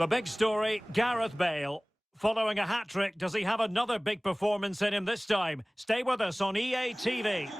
The big story, Gareth Bale. Following a hat-trick, does he have another big performance in him this time? Stay with us on EA TV.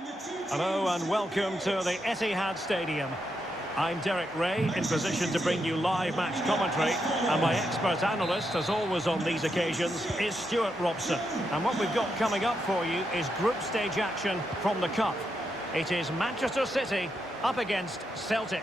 Hello and welcome to the Etihad Stadium. I'm Derek Ray, in position to bring you live match commentary, and my expert analyst, as always on these occasions, is Stuart Robson. And what we've got coming up for you is group stage action from the Cup. It is Manchester City up against Celtic.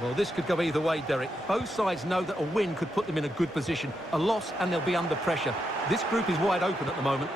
Well, this could go either way, Derek. Both sides know that a win could put them in a good position. A loss and they'll be under pressure. This group is wide open at the moment.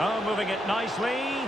Oh, moving it nicely.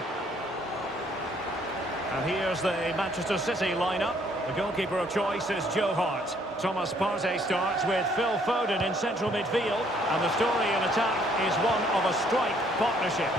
And here's the Manchester City lineup. The goalkeeper of choice is Joe Hart. Thomas Partey starts with Phil Foden in central midfield. And the story in attack is one of a strike partnership.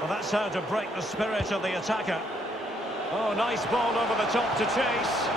Well, that's how to break the spirit of the attacker. Oh, nice ball over the top to chase.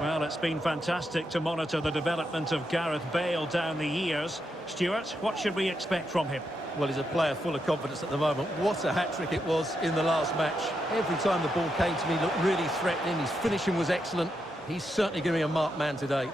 Well, it's been fantastic to monitor the development of Gareth Bale down the years. Stuart, what should we expect from him? Well, he's a player full of confidence at the moment. What a hat-trick it was in the last match. Every time the ball came to me, he looked really threatening. His finishing was excellent. He's certainly going to be a marked man today.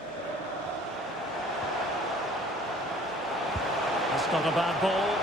That's not a bad ball.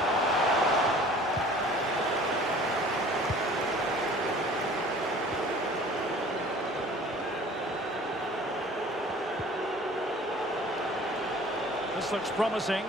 This looks promising.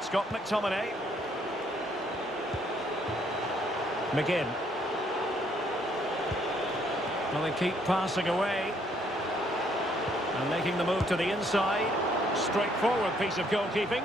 Scott McTominay. McGinn. Well, they keep passing away. And making the move to the inside. Straightforward piece of goalkeeping.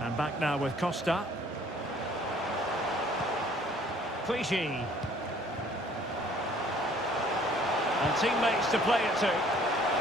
And back now with Costa. Clichy. And teammates to play it to.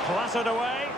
Clattered away.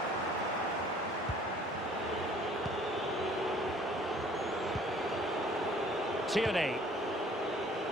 Tierney.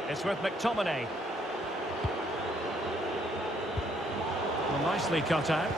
It's with McTominay. Well, nicely cut out.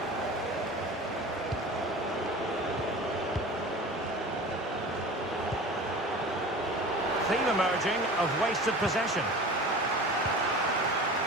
Theme emerging of wasted possession.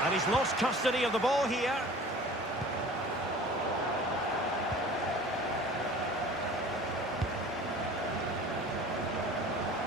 And he's lost custody of the ball here.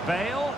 Bale.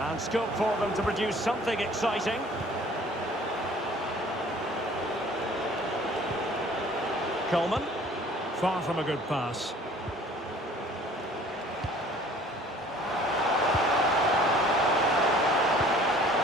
And scope for them to produce something exciting. Coleman. Far from a good pass.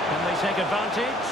Can they take advantage?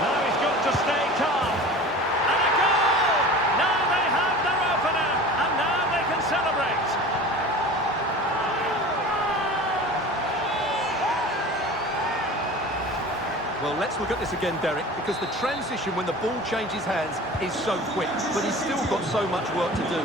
Now he's got to stay calm. And a goal! Now they have their opener, and now they can celebrate. Well, let's look at this again, Derek, because the transition when the ball changes hands is so quick, but he's still got so much work to do.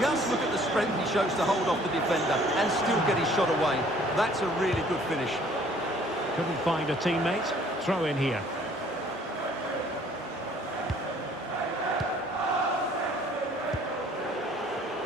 Just look at the strength he shows to hold off the defender and still get his shot away. That's a really good finish. Couldn't find a teammate. Throw in here.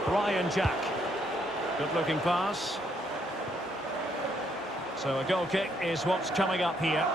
Ryan Jack. Good-looking pass. So a goal kick is what's coming up here.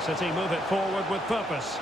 City move it forward with purpose.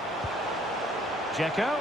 Dzeko.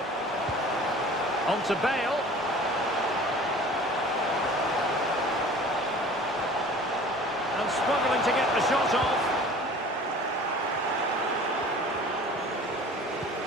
On to Bale. And struggling to get the shot off.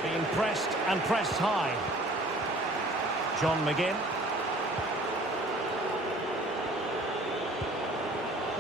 Being pressed and pressed high. John McGinn.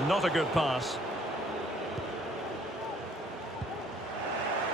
Not a good pass.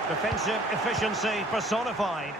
Defensive efficiency personified.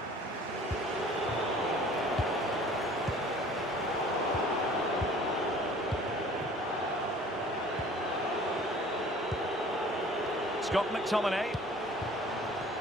Scott McTominay.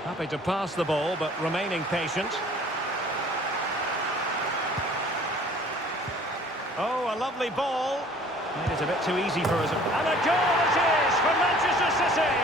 Happy to pass the ball, but remaining patient. Oh, a lovely ball. Made it a bit too easy for us. And a goal it is for Manchester City.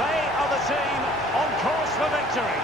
They are the team on course for victory.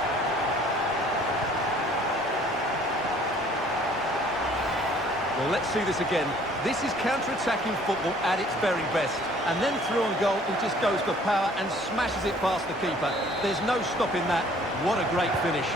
Well, let's see this again. This is counter-attacking football at its very best. And then through on goal, he just goes for power and smashes it past the keeper. There's no stopping that. What a great finish.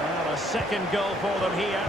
Well, a second goal for them here.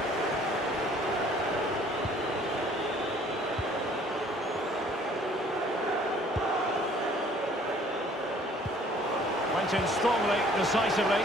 Went in strongly, decisively.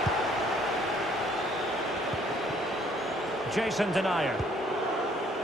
Jason Denayer.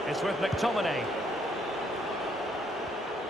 It's with McTominay.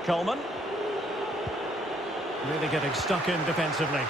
Coleman. Really getting stuck in defensively.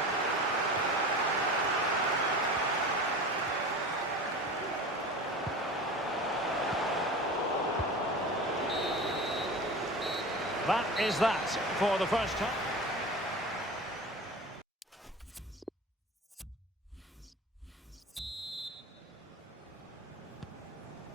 That is that for the first time.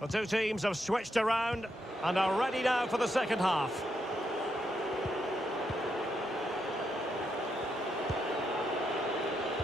The two teams have switched around and are ready now for the second half.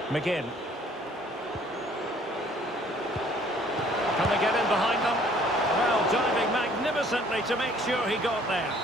McGinn. Can they get in behind them? Well, diving magnificently to make sure he got there.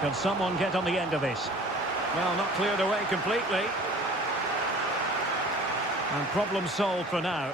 Can someone get on the end of this? Well, not cleared away completely. And problem solved for now.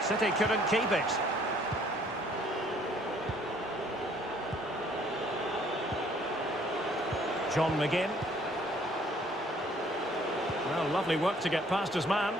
City couldn't keep it. John McGinn. Well, lovely work to get past his man.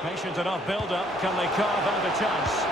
Patient enough build-up. Can they carve out a chance?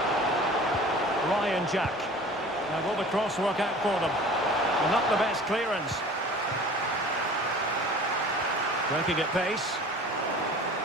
Ryan Jack. Now, will the cross work out for them? Well, not the best clearance. Breaking at pace.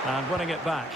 And winning it back.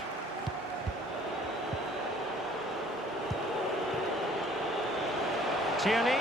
Tierney.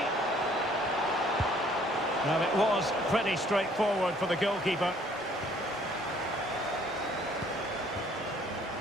Well, it was pretty straightforward for the goalkeeper.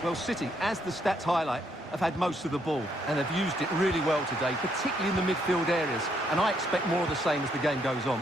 Well, City, as the stats highlight, have had most of the ball and have used it really well today, particularly in the midfield areas. And I expect more of the same as the game goes on.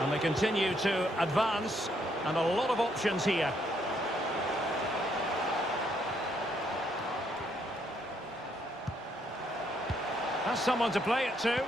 And they continue to advance, and a lot of options here. Has someone to play it to.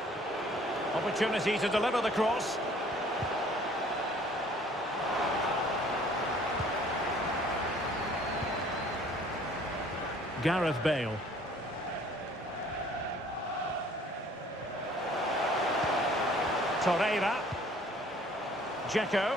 Opportunity to deliver the cross. Gareth Bale. Torreira. Dzeko.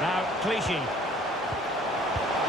Now Clichy.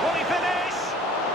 Will he finish?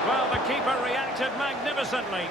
Well, the keeper reacted magnificently.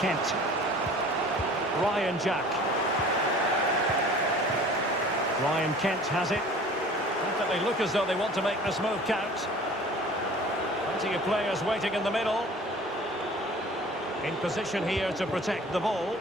Kent. Ryan Jack. Ryan Kent has it. Definitely look as though they want to make this move count. Plenty of players waiting in the middle. In position here to protect the ball.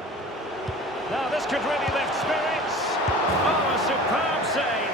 Now this could really lift spirits. Oh, a superb save.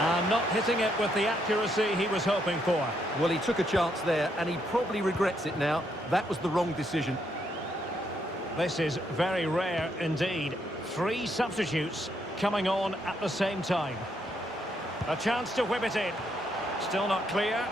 And not hitting it with the accuracy he was hoping for. Well, he took a chance there, and he probably regrets it now. That was the wrong decision. This is very rare indeed. 3 substitutes coming on at the same time. A chance to whip it in. Still not clear.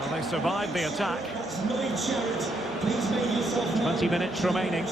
Well, they survived the attack. 20 minutes remaining.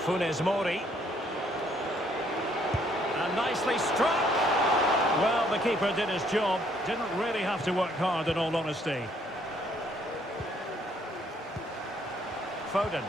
Funes Mori. And nicely struck. Well, the keeper did his job. Didn't really have to work hard, in all honesty. Foden.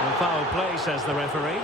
And foul play, says the referee.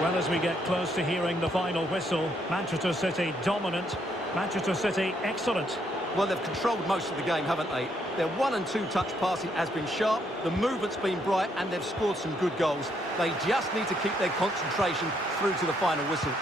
Well, as we get close to hearing the final whistle, Manchester City dominant, Manchester City excellent. Well, they've controlled most of the game, haven't they? Their 1- and 2-touch passing has been sharp, the movement's been bright, and they've scored some good goals. They just need to keep their concentration through to the final whistle.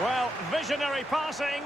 Well, visionary passing.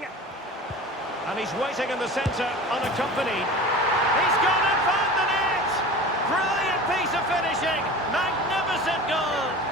And he's waiting in the centre, unaccompanied. He's gone and found the net! Brilliant piece of finishing! Magnificent goal!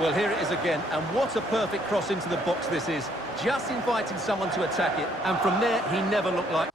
Well, here it is again, and what a perfect cross into the box this is. Just inviting someone to attack it, and from there, he never looked like...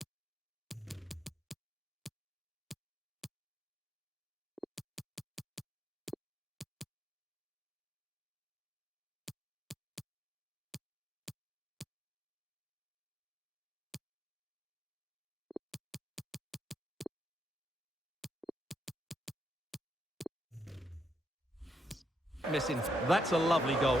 missing. That's a lovely goal.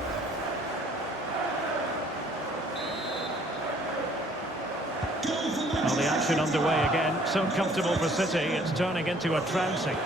Well, the action underway again. So comfortable for City, it's turning into a trouncing.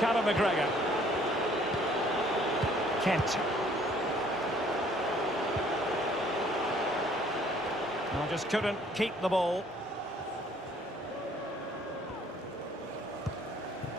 Callum McGregor. Kent. Well, just couldn't keep the ball.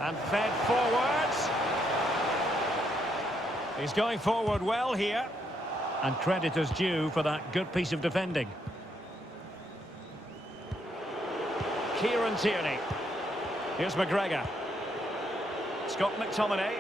And fed forwards. He's going forward well here. And credit is due for that good piece of defending. Kieran Tierney. Here's McGregor. Scott McTominay.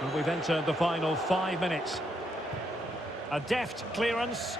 And we've entered the final 5 minutes. A deft clearance.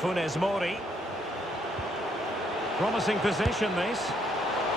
Funes Mori. Promising position, this.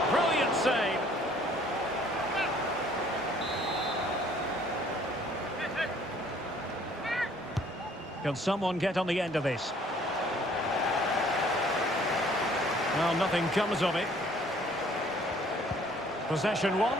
Brilliant save. Can someone get on the end of this? Well, nothing comes of it. Possession one.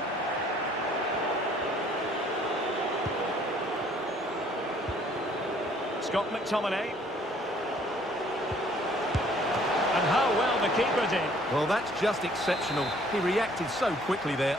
Scott McTominay. And how well the keeper did. Well, that's just exceptional. He reacted so quickly there.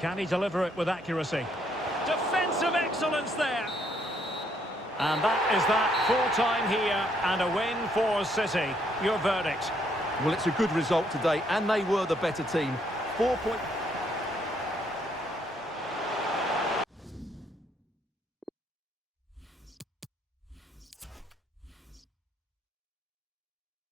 Can he deliver it with accuracy? Defensive excellence there. And that is that, full time here and a win for City. Your verdict? Well, it's a good result today, and they were the better team. 4 points.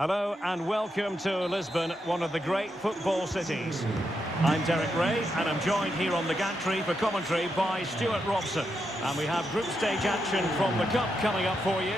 Hello and welcome to Lisbon, one of the great football cities. I'm Derek Ray and I'm joined here on the gantry for commentary by Stuart Robson. And we have group stage action from the Cup coming up for you.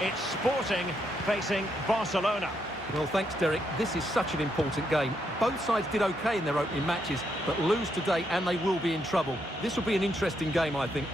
It's Sporting facing Barcelona. Well, thanks, Derek. This is such an important game. Both sides did OK in their opening matches, but lose today and they will be in trouble. This will be an interesting game, I think.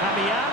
Fabian.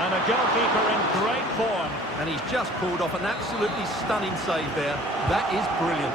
And a goalkeeper in great form. And he's just pulled off an absolutely stunning save there. That is brilliant.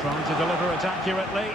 Trying to deliver it accurately.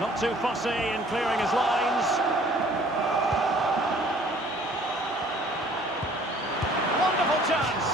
Not too fussy in clearing his lines. Wonderful chance.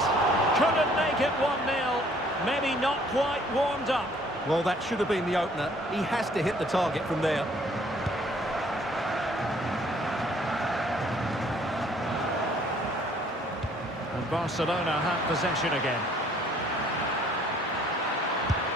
Couldn't make it 1-0. Maybe not quite warmed up. Well, that should have been the opener. He has to hit the target from there. And Barcelona have possession again.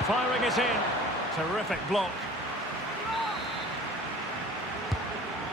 Firing it in. Terrific block.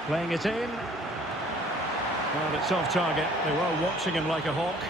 Playing it in. Well, it's off target. They were watching him like a hawk.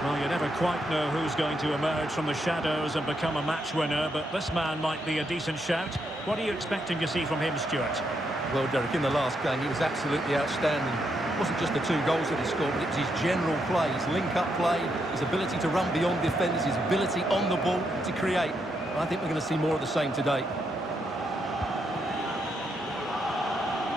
Well, you never quite know who's going to emerge from the shadows and become a match winner, but this man might be a decent shout. What are you expecting to see from him, Stuart? Well, Derek, in the last game, he was absolutely outstanding. It wasn't just the 2 goals that he scored, but it was his general play, his link-up play, his ability to run beyond defenders, his ability on the ball to create. I think we're going to see more of the same today.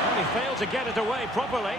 Well, he failed to get it away properly.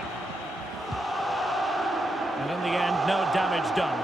And in the end, no damage done.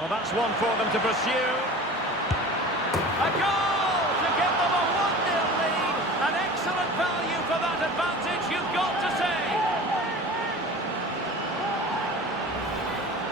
Well, that's one for them to pursue. A goal to give them a 1-0 lead. An excellent value for that advantage, you've got to say.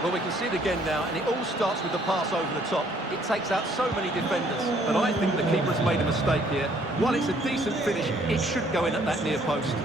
Well, we can see it again now, and it all starts with the pass over the top. It takes out so many defenders, but I think the keeper has made a mistake here. While it's a decent finish, it should go in at that near post.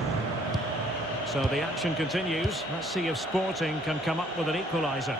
So the action continues. Let's see if Sporting can come up with an equaliser.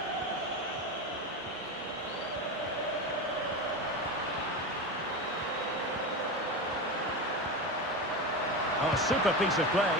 Oh, a super piece of play.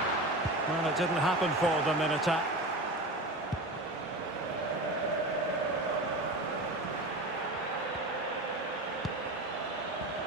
Well, it didn't happen for them in attack.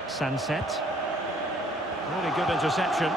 Sunset. Really good interception.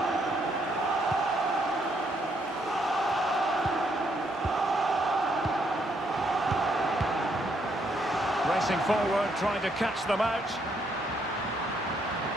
Racing forward, trying to catch them out.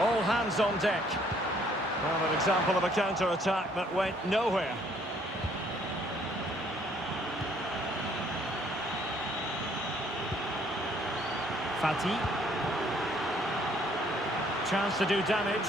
All hands on deck. Well, an example of a counter-attack that went nowhere. Fati. Chance to do damage.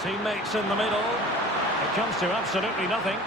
Teammates in the middle. It comes to absolutely nothing.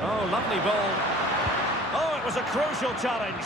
Oh, lovely ball. Oh, it was a crucial challenge.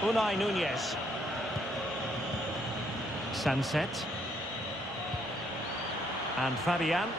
Unai Nunez. Sunset. And Fabian.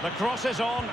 The cross is on.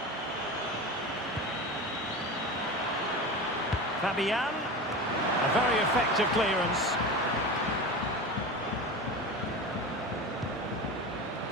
Fabian. A very effective clearance.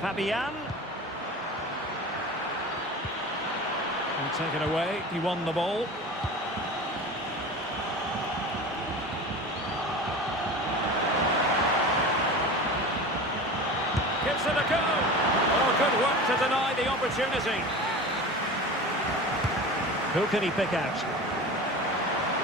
Fabian. And taken away. He won the ball. Gives it a go. Oh, good work to deny the opportunity. Who can he pick out?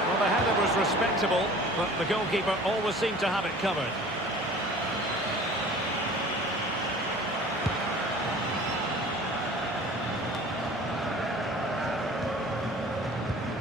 Well, the header was respectable, but the goalkeeper always seemed to have it covered.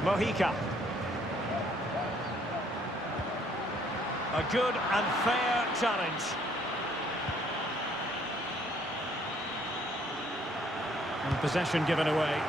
Mojica. A good and fair challenge. And possession given away.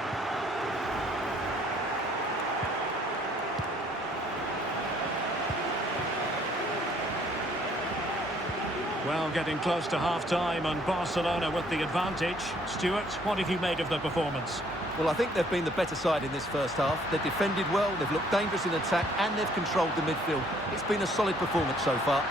Well, getting close to half-time and Barcelona with the advantage. Stuart, what have you made of the performance? Well, I think they've been the better side in this first half. They've defended well, they've looked dangerous in attack, and they've controlled the midfield. It's been a solid performance so far.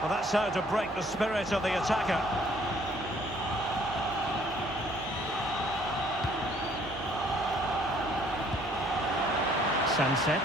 Well, that's how to break the spirit of the attacker. Sunset.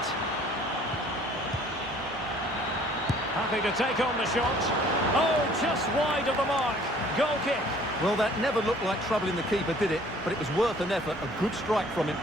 Happy to take on the shot. Oh, just wide of the mark. Goal kick. Well, that never looked like troubling the keeper, did it? But it was worth an effort. A good strike from him.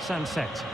Sunset.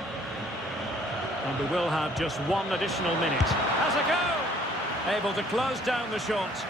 And we will have just one additional minute. Has a go! Able to close down the shot.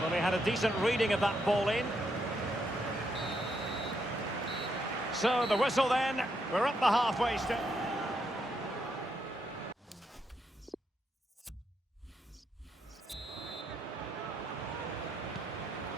Well, he had a decent reading of that ball in. So, the whistle then. We're up the halfway step.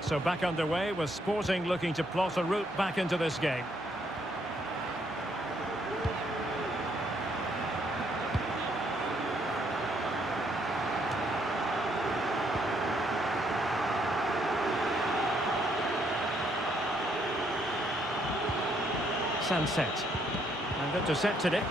So, back underway with Sporting looking to plot a route back into this game. Sunset. And intercepted it.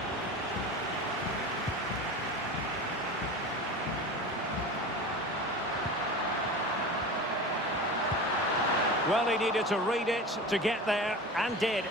Well, he needed to read it to get there, and did.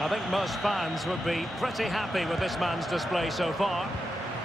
I think most fans would be pretty happy with this man's display so far.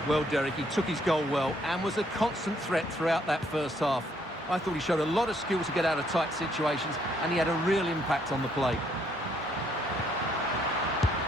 Well, Derek, he took his goal well and was a constant threat throughout that first half. I thought he showed a lot of skill to get out of tight situations, and he had a real impact on the play.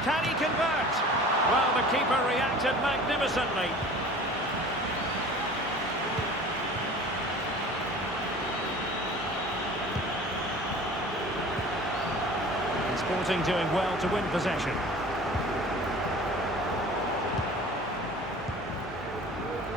Can he convert? Well, the keeper reacted magnificently. And Sporting doing well to win possession.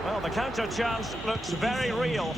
Well, the counter chance looks very real.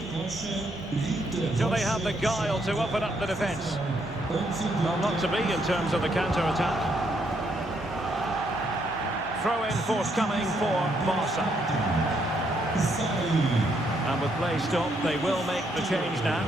Do they have the guile to open up the defence? Well, not to be in terms of the counter-attack. Throw-in forthcoming for Barca. And with play stopped, they will make the change now.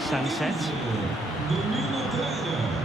Sunset.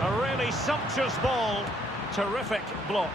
A really sumptuous ball. Terrific block.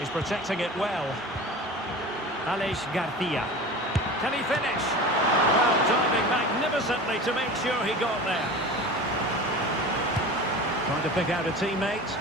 He's protecting it well. Aleix Garcia. Can he finish? Well, diving magnificently to make sure he got there. Trying to pick out a teammate.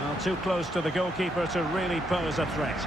Well, too close to the goalkeeper to really pose a threat.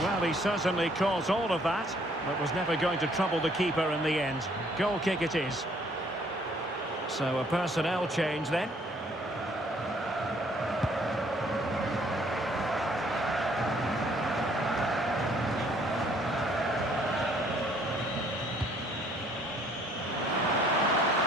Well, he certainly caused all of that, but was never going to trouble the keeper in the end. Goal kick it is. So a personnel change then.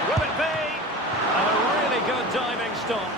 Will it be? And a really good diving stop.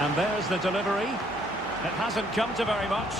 And there's the delivery. It hasn't come to very much.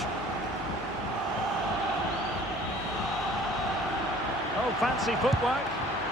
Oh, fancy footwork.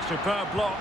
Superb block.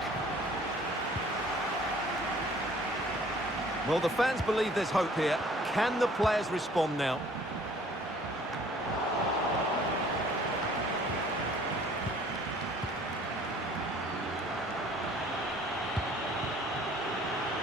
Well, the fans believe there's hope here. Can the players respond now?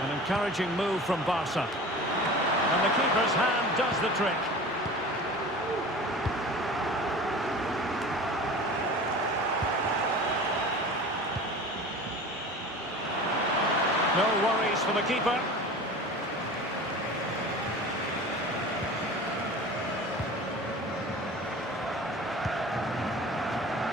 An encouraging move from Barca. And the keeper's hand does the trick. No worries for the keeper.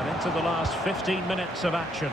An into the last 15 minutes of action.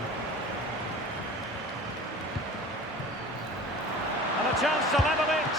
And a chance to level it.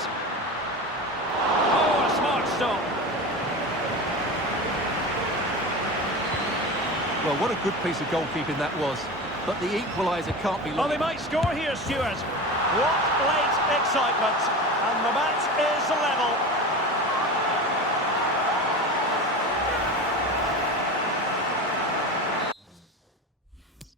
Oh, a smart stop. Well, what a good piece of goalkeeping that was. But the equaliser can't be long. Oh, they might score here, Stuart. What late excitement. And the match is level.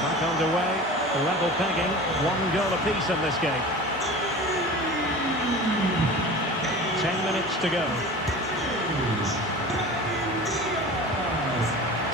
Back underway, level pegging, 1 goal apiece in this game. 10 minutes to go.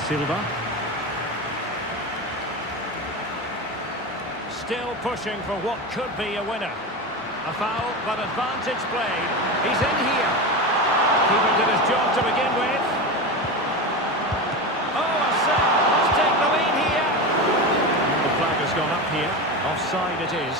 Silva. Still pushing for what could be a winner. A foul, but advantage played. He's in here. Keeper did his job to begin with. Oh, a set. Let's take the lead here. The flag has gone up here. Offside it is.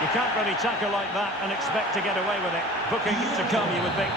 You can't really tackle like that and expect to get away with it. Booking to come, you would think.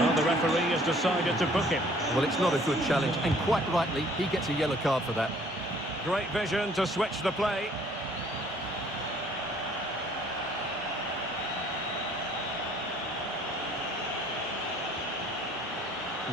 Well, the referee has decided to book him. Well, it's not a good challenge, and quite rightly, he gets a yellow card for that. Great vision to switch the play.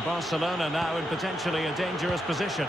Barcelona now in potentially a dangerous position.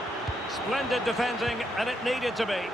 Splendid defending, and it needed to be.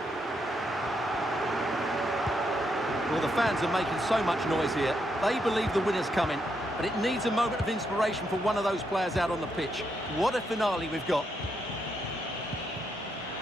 Well, the fans are making so much noise here. They believe the winner's coming, but it needs a moment of inspiration for one of those players out on the pitch. What a finale we've got.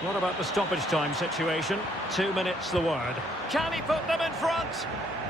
What about the stoppage time situation? 2 minutes the word. Can he put them in front?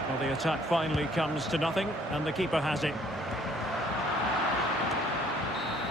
Well, the attack finally comes to nothing, and the keeper has it.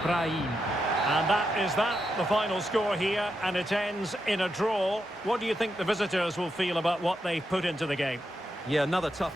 Brahim. And that is the final score here, and it ends in a draw. What do you think the visitors will feel about what they've put into the game? Yeah, another tough...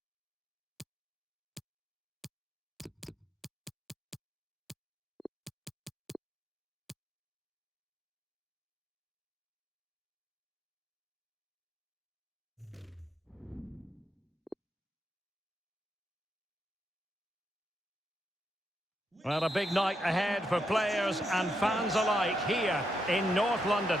Well, a big night ahead for players and fans alike here in North London.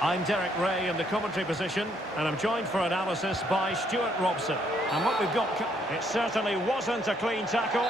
I'm Derek Ray in the commentary position, and I'm joined for analysis by Stuart Robson. And what we've got, it certainly wasn't a clean tackle,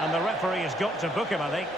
and the referee has got to book him, I think.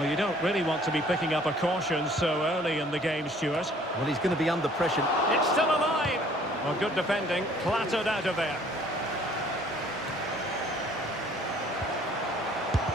Well, you don't really want to be picking up a caution so early in the game, Stuart. Well, he's going to be under pressure. It's still alive. Well, good defending, clattered out of there.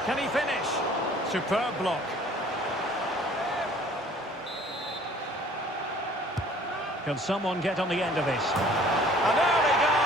Can he finish? Superb block. Can someone get on the end of this? And there we go!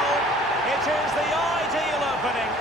It is the ideal opening.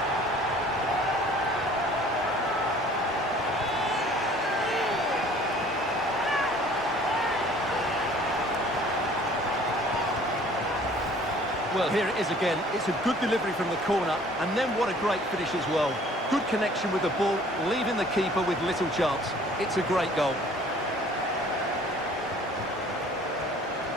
Well, here it is again. It's a good delivery from the corner, and then what a great finish as well. Good connection with the ball, leaving the keeper with little chance. It's a great goal.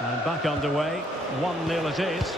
And back underway, 1-0 it is.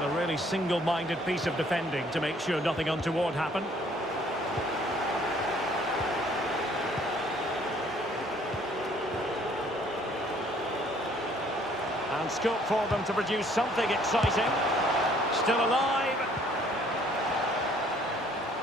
A really single-minded piece of defending to make sure nothing untoward happened. And scope for them to produce something exciting. Still alive.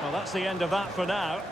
Well, that's the end of that for now.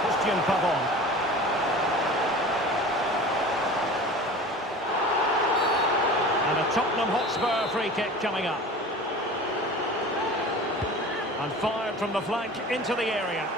Christian Pavon. And a Tottenham Hotspur free kick coming up. And fired from the flank into the area.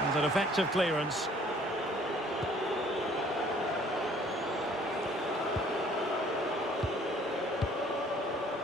And an effective clearance.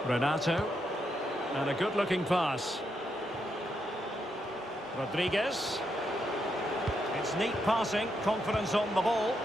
Renato. And a good-looking pass. Rodriguez. It's neat passing, confidence on the ball.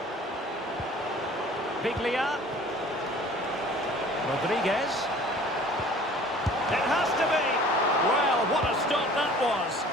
Biglia. Rodriguez. It has to be. Well, what a stop that was.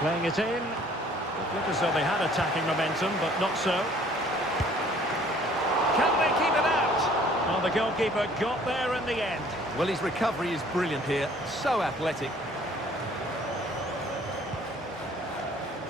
Playing it in. It looked as though they had attacking momentum, but not so. Can they keep it out? Well, the goalkeeper got there in the end. Well, his recovery is brilliant here. So athletic.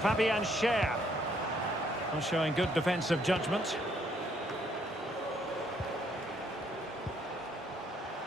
Fabian Schär. Showing good defensive judgment.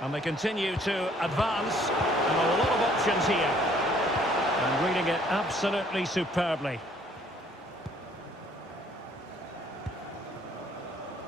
And they continue to advance. And a lot of options here. And reading it absolutely superbly.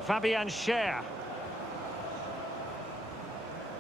Fabian Schär.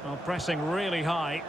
Well, pressing really high.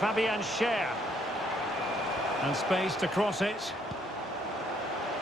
Fabian Schär. And space to cross it.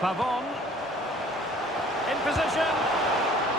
Pavon. In position.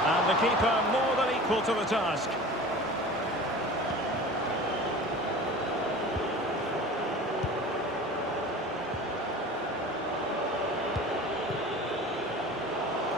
And the keeper more than equal to the task.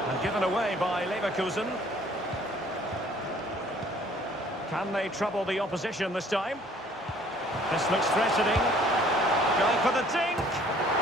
And given away by Leverkusen. Can they trouble the opposition this time? This looks threatening. Going for the dink.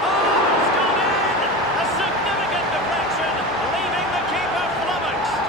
Oh, it's gone in! A significant deflection, leaving the keeper flummoxed.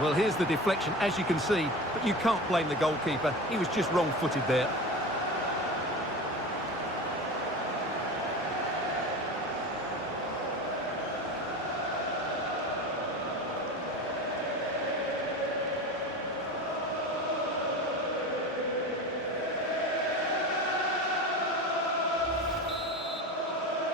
Well, here's the deflection, as you can see, but you can't blame the goalkeeper. He was just wrong-footed there.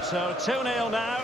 So 2-0 now.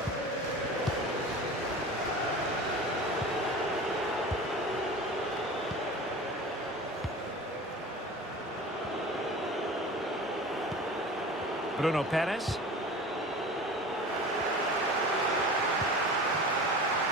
Bruno Perez.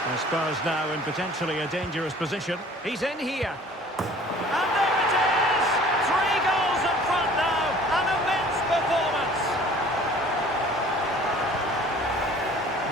And Spurs now in potentially a dangerous position. He's in here. And there it is! 3 goals in front now. An immense performance.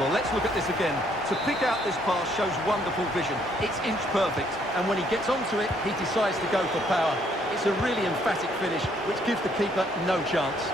Well, let's look at this again. To pick out this pass shows wonderful vision. It's inch perfect, and when he gets onto it, he decides to go for power. It's a really emphatic finish, which gives the keeper no chance.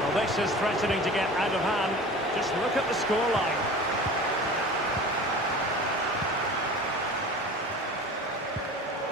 Well, this is threatening to get out of hand. Just look at the scoreline.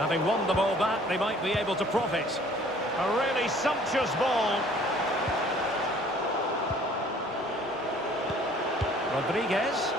Having won the ball back, they might be able to profit. A really sumptuous ball. Rodriguez.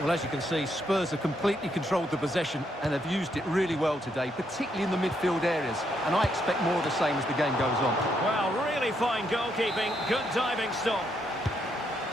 Well, as you can see, Spurs have completely controlled the possession and have used it really well today, particularly in the midfield areas. And I expect more of the same as the game goes on. Well, really fine goalkeeping, good diving stop.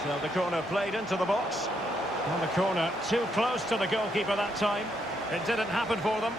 So the corner played into the box. And the corner too close to the goalkeeper that time. It didn't happen for them.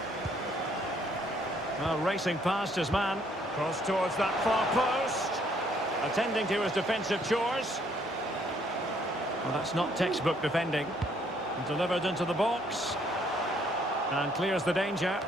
Well, racing past his man. Cross towards that far post. Attending to his defensive chores. Well, that's not textbook defending. Delivered into the box. And clears the danger.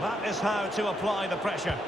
That is how to apply the pressure.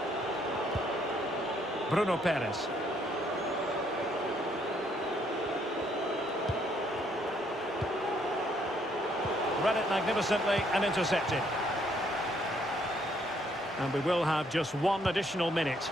Bruno Perez. Read it magnificently and intercepted. And we will have just one additional minute.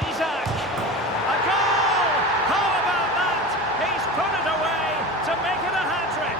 Isak! A goal! How about that? He's put it away to make it a hat-trick.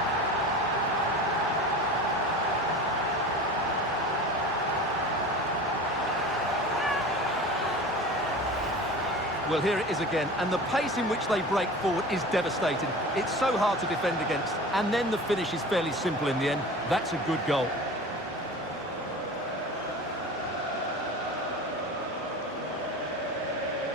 Well, here it is again, and the pace in which they break forward is devastating. It's so hard to defend against, and then the finish is fairly simple in the end. That's a good goal.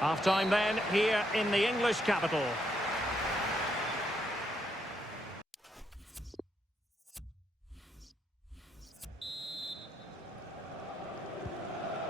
Half-time then, here in the English capital.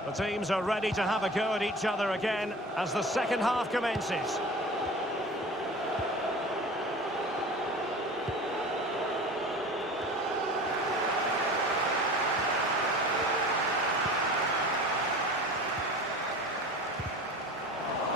The teams are ready to have a go at each other again as the second half commences.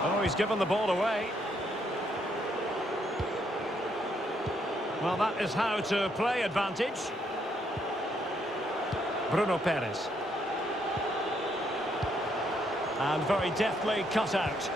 Oh, he's given the ball away. Well, that is how to play advantage. Bruno Perez. And very deftly cut out.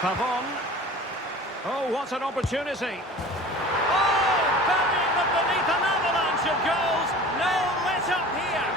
Pavon. Oh, what an opportunity. Oh, burying them beneath an avalanche of goals. No let-up here.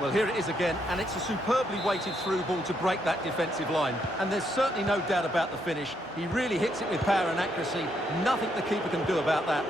Well, here it is again, and it's a superbly weighted through ball to break that defensive line. And there's certainly no doubt about the finish. He really hits it with power and accuracy. Nothing the keeper can do about that.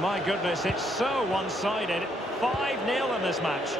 My goodness, it's so one-sided. 5-0 in this match.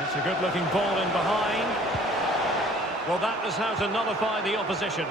It's a good-looking ball in behind. Well, that is how to nullify the opposition.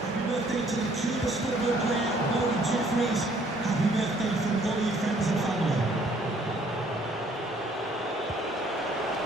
Happy birthday to the Cubas football player, Molly Jeffries. Happy birthday from all your friends and family.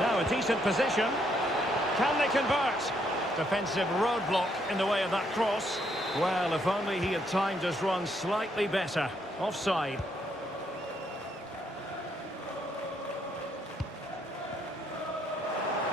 Now a decent position. Can they convert? Defensive roadblock in the way of that cross. Well, if only he had timed his run slightly better. Offside.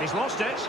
He's lost it.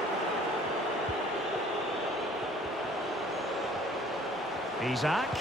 Isak.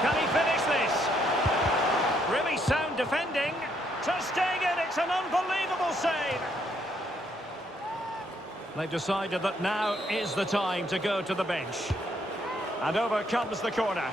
Can he finish this? Really sound defending. Ter Stegen, it's an unbelievable save. They've decided that now is the time to go to the bench. And over comes the corner.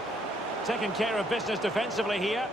Taking care of business defensively here.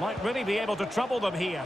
Might really be able to trouble them here.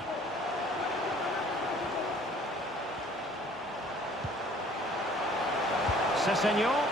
Sessegnon.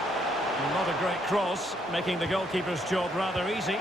Not a great cross, making the goalkeeper's job rather easy.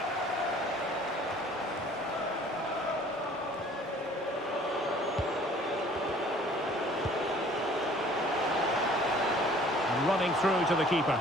Running through to the keeper.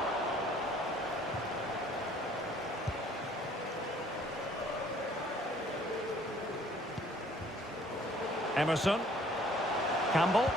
Emerson. Campbell.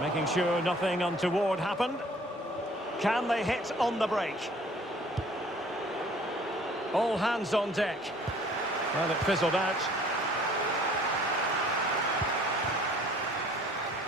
Making sure nothing untoward happened. Can they hit on the break? All hands on deck. Well, it fizzled out.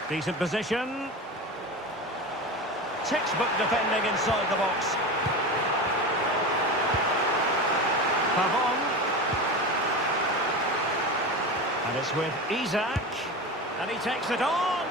Decent position. Textbook defending inside the box. Pavon. And it's with Isak. And he takes it on.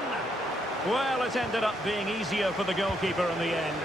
Well, it ended up being easier for the goalkeeper in the end.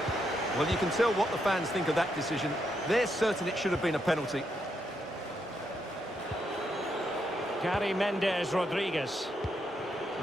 Well, you can tell what the fans think of that decision. They're certain it should have been a penalty. Gary Mendes Rodriguez.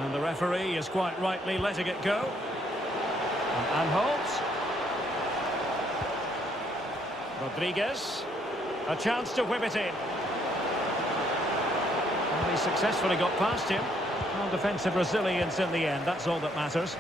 And the referee is quite rightly letting it go. And Anholt. Rodriguez. A chance to whip it in. And he successfully got past him. Well, defensive resilience in the end, that's all that matters.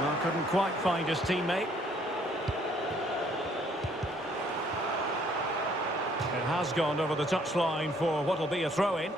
Well, couldn't quite find his teammate. It has gone over the touchline for what will be a throw-in.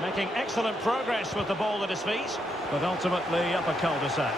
Making excellent progress with the ball at his feet, but ultimately up a cul-de-sac.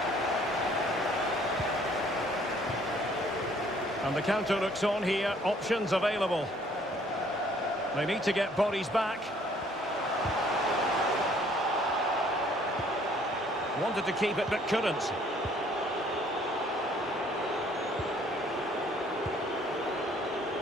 And the counter looks on here, options available. They need to get bodies back. Wanted to keep it but couldn't.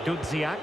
Dudziak.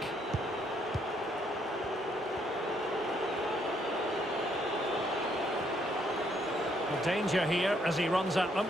A danger here as he runs at them.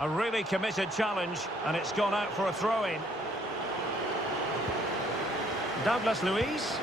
A really committed challenge, and it's gone out for a throw-in. Douglas Luiz.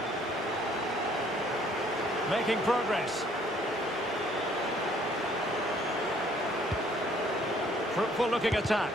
Making progress. Fruitful looking attack.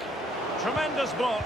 Tremendous block.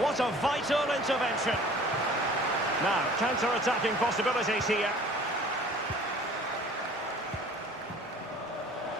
What a vital intervention. Now, counter-attacking possibilities here.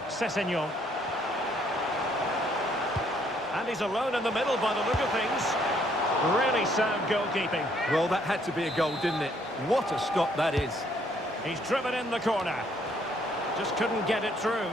Sessegnon. And he's alone in the middle by the look of things. Really sound goalkeeping. Well, that had to be a goal, didn't it? What a stop that is. He's driven in the corner. Just couldn't get it through.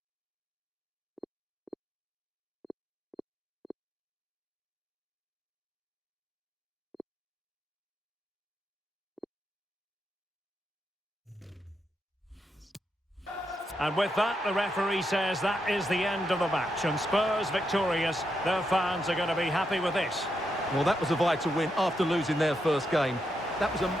And with that, the referee says that is the end of the match. And Spurs victorious. Their fans are going to be happy with this. Well, that was a vital win after losing their first game. That was a...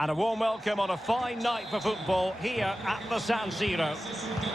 And a warm welcome on a fine night for football here at the San Siro.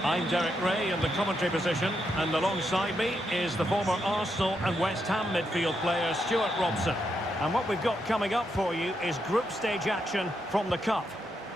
I'm Derek Ray in the commentary position, and alongside me is the former Arsenal and West Ham midfield player Stuart Robson. And what we've got coming up for you is group stage action from the Cup.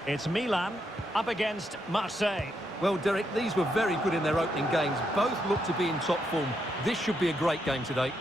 It's Milan up against Marseille. Well, Derek, these were very good in their opening games. Both look to be in top form. This should be a great game today.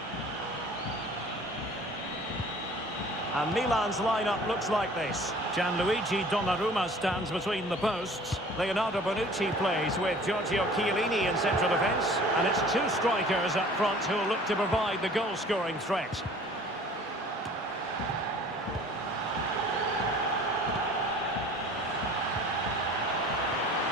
And Milan's lineup looks like this. Gianluigi Donnarumma stands between the posts. Leonardo Bonucci plays with Giorgio Chiellini in central defence. And it's two strikers up front who will look to provide the goal-scoring threat.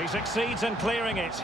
He succeeds in clearing it.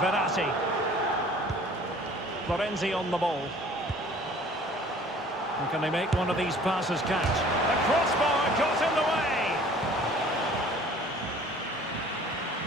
Verratti. Florenzi on the ball. And can they make one of these passes count? The crossbar got in the way!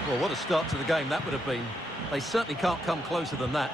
Well, what a start to the game that would have been. They certainly can't come closer than that.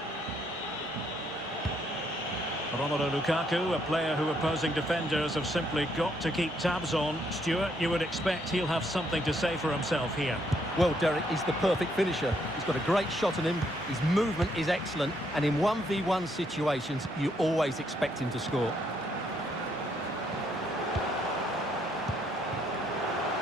Romelu Lukaku, a player who opposing defenders have simply got to keep tabs on. Stuart, you would expect he'll have something to say for himself here. Well, Derek, he's the perfect finisher. He's got a great shot on him, his movement is excellent, and in 1v1 situations, you always expect him to score.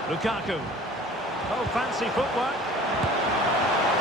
Lukaku. Oh, fancy footwork.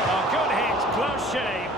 Oh, good hit, close shave.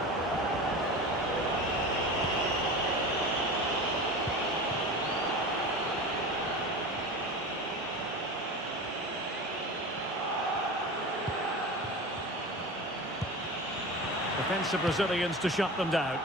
Defensive Brazilians to shut them down.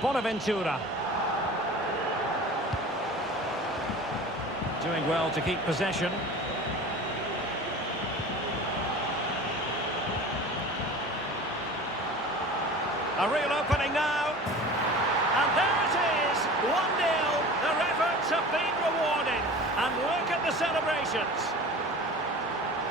Bonaventura. Doing well to keep possession. A real opening now. And there it is, 1-0. Their efforts have been rewarded. And look at the celebrations.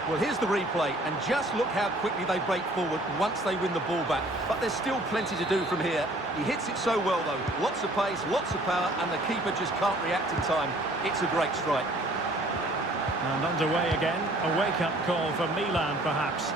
Well, here's the replay, and just look how quickly they break forward once they win the ball back. But there's still plenty to do from here. He hits it so well, though. Lots of pace, lots of power, and the keeper just can't react in time. It's a great strike. And underway again. A wake-up call for Milan, perhaps.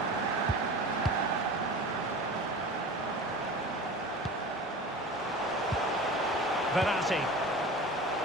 Verratti.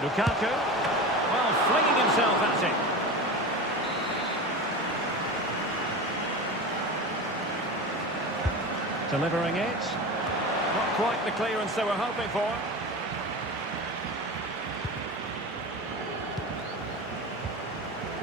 Lukaku. Well, flinging himself at it. Delivering it. Not quite the clearance they were hoping for.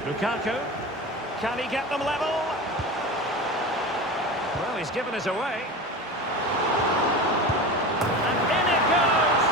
Lukaku. Can he get them level? Well, he's given us away. And in it goes!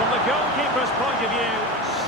From the goalkeeper's point of view,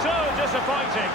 so disappointing.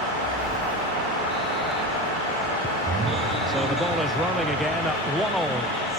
So the ball is rolling again at 1-1.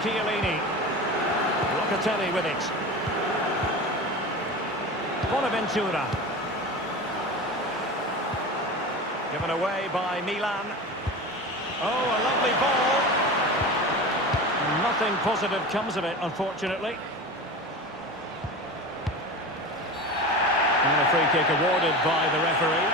Chiellini. Locatelli with it. Bonaventura. Given away by Milan. Oh, a lovely ball. Nothing positive comes of it, unfortunately. And a free kick awarded by the referee.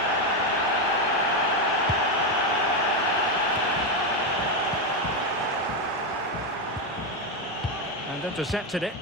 And intercepted it.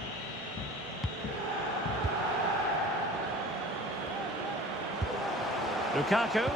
Lukaku.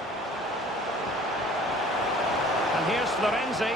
And here's Florenzi.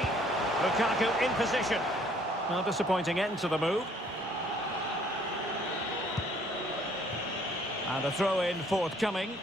Lukaku in position. Well, disappointing end to the move. And a throw-in forthcoming.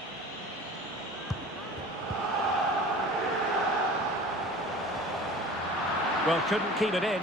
Well, couldn't keep it in.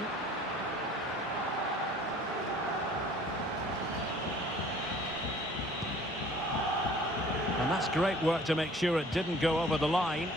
And that's great work to make sure it didn't go over the line.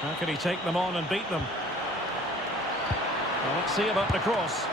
How can he take them on and beat them? Well, let's see about the cross.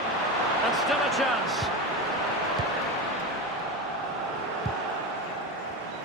And still a chance.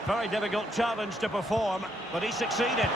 Very difficult challenge to perform, but he succeeded.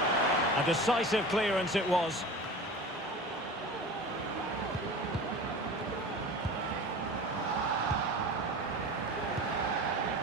A decisive clearance it was.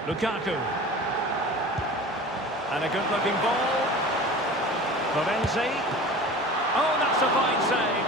Lukaku. And a good-looking ball. Florenzi. Oh, that's a fine save.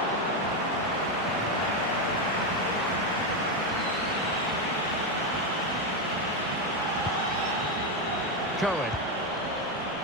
Cohen.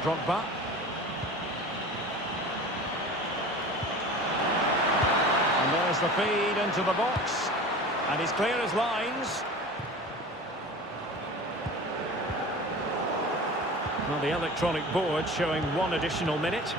Drogba. And there's the feed into the box. And he's clear as lines. Well, the electronic board showing 1 additional minute.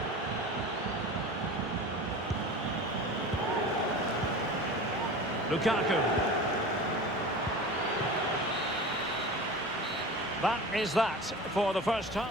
Lukaku. That is that for the first half.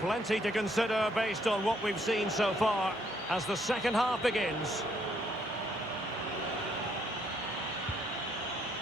Plenty to consider based on what we've seen so far as the second half begins.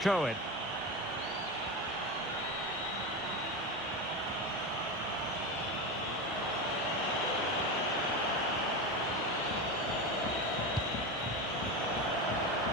Cohen.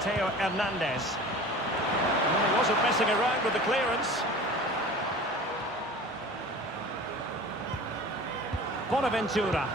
Theo Hernandez. He wasn't messing around with the clearance. Bonaventura.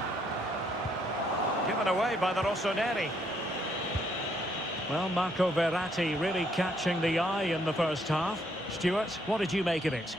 Given away by the Rossoneri. Well, Marco Verratti really catching the eye in the first half. Stuart, what did you make of it?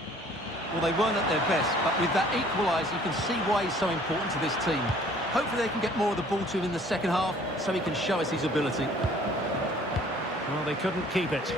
Well, they weren't at their best, but with that equaliser, you can see why he's so important to this team. Hopefully they can get more of the ball to him in the second half so he can show us his ability. Well, they couldn't keep it.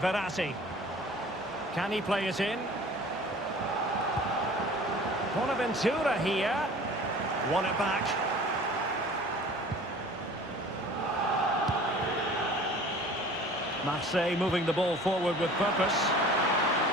Verratti. Can he play it in? Bonaventura here. Won it back. Marseille moving the ball forward with purpose.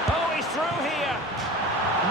Oh, he's through here.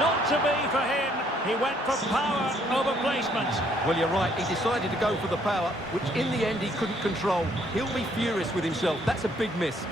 Not to be for him. He went for power over placement. Well, you're right. He decided to go for the power, which in the end he couldn't control. He'll be furious with himself. That's a big miss.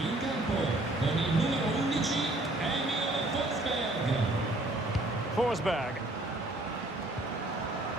Forsberg.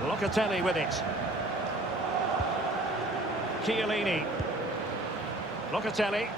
Locatelli with it. Chiellini. Locatelli.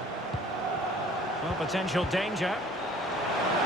Well, potential danger.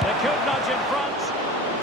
They could nudge in front.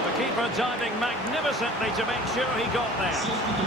The keeper diving magnificently to make sure he got there.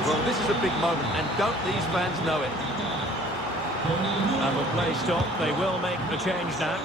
Well, this is a big moment, and don't these fans know it? And with play stopped, they will make the change now.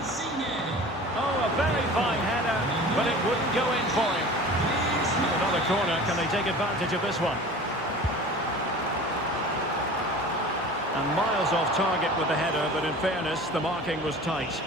Oh, a very fine header, but it wouldn't go in for him. Another corner, can they take advantage of this one? And miles off target with the header, but in fairness, the marking was tight.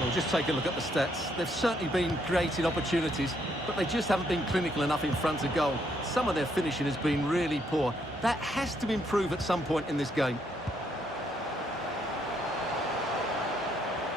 Well, just take a look at the stats. They've certainly been created opportunities, but they just haven't been clinical enough in front of goal. Some of their finishing has been really poor. That has to improve at some point in this game.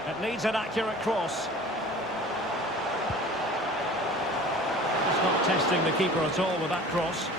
It needs an accurate cross. Just not testing the keeper at all with that cross.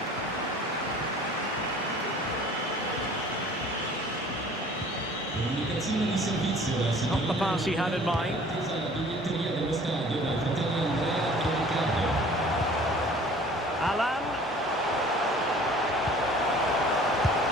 Not the pass he had in mind. Alan.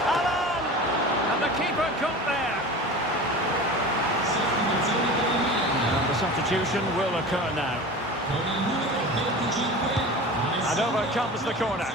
Alan! And the keeper got there. And the substitution will occur now. And over comes the corner.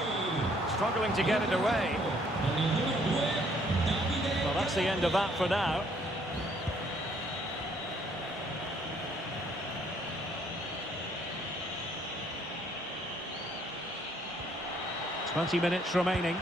Struggling to get it away. Well, that's the end of that for now. "20 minutes remaining.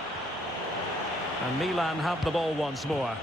And Milan have the ball once more.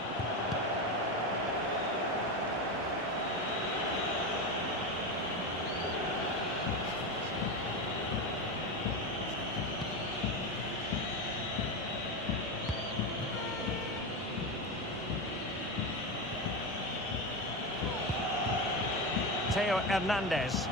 Theo Hernandez.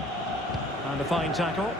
And a fine tackle.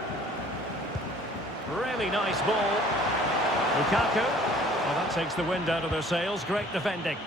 Really nice ball. Lukaku. Well, that takes the wind out of their sails. Great defending.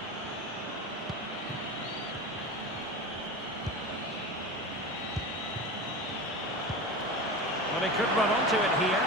Well, he could run onto it here.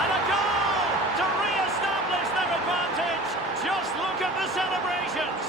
And a goal to re-establish their advantage. Just look at the celebrations.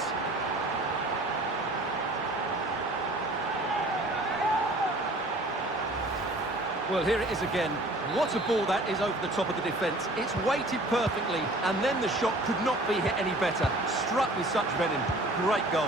Well, here it is again. What a ball that is over the top of the defence. It's weighted perfectly, and then the shot could not be hit any better. Struck with such venom. Great goal.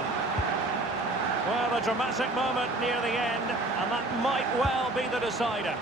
Well, a dramatic moment near the end, and that might well be the decider.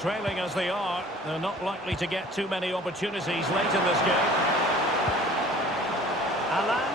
Trailing as they are, they're not likely to get too many opportunities late in this game. Alan,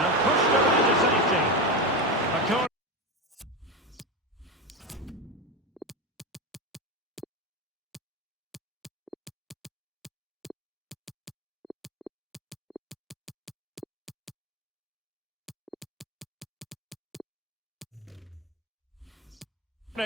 and pushed away to safety. A corner.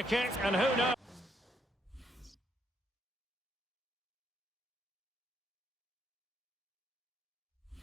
Kick, and who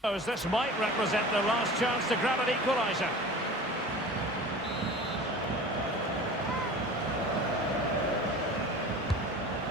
knows, this might represent their last chance to grab an equaliser.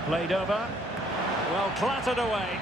Played over, well clattered away.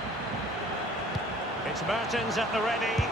It's Mertens at the ready,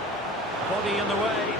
body in the way.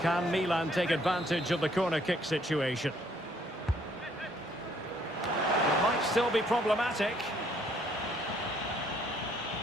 Can Milan take advantage of the corner kick situation? It might still be problematic.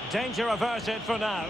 Danger averted for now.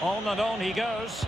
On and on he goes.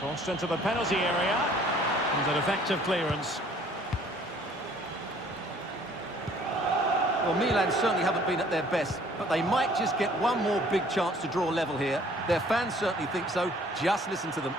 Crossed into the penalty area. And an effective clearance. Well, Milan certainly haven't been at their best, but they might just get one more big chance to draw level here. Their fans certainly think so. Just listen to them.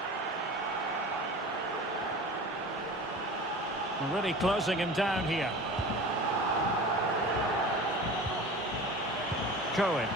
We're really closing him down here. Cohen.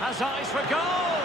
Has eyes for goal!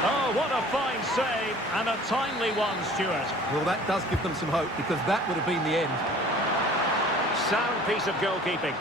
Oh, what a fine save, and a timely one, Stuart. Well, that does give them some hope, because that would have been the end. Sound piece of goalkeeping.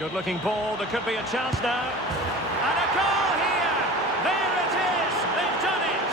Good-looking ball, there could be a chance now. And a goal here! There it is! They've done it!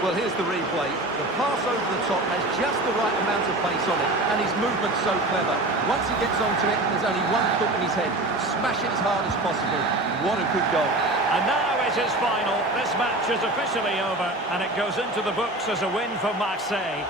Well, here's the replay. The pass over the top has just the right amount of pace on it, and his movement's so clever. Once he gets onto it, there's only one thought in his head. Smash it as hard as possible. What a good goal. And now it is final. This match is officially over, and it goes into the books as a win for Marseille.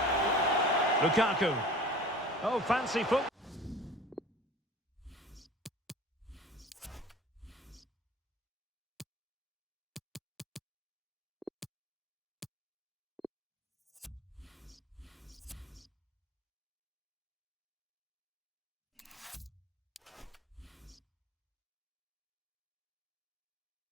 Lukaku. Oh, fancy football.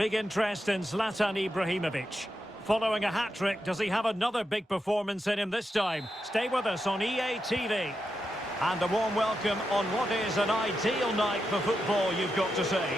Big interest in Zlatan Ibrahimovic. Following a hat-trick, does he have another big performance in him this time? Stay with us on EA TV. And a warm welcome on what is an ideal night for football, you've got to say.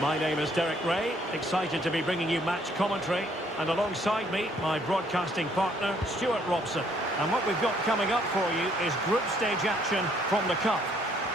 My name is Derek Ray, excited to be bringing you match commentary. And alongside me, my broadcasting partner, Stuart Robson. And what we've got coming up for you is group stage action from the Cup.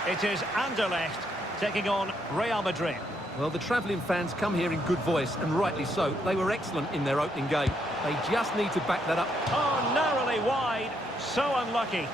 It is Anderlecht taking on Real Madrid. Well, the travelling fans come here in good voice, and rightly so. They were excellent in their opening game. They just need to back that up. Oh, narrowly wide. So unlucky.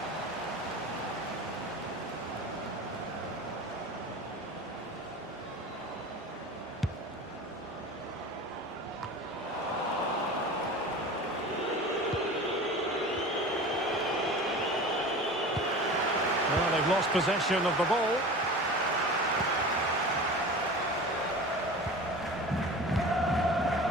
Well, they've lost possession of the ball.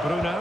Bruno.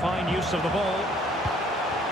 Fine use of the ball.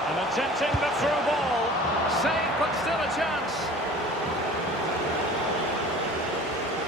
And attempting the through ball. Save, but still a chance.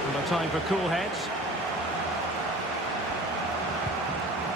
And a time for cool heads.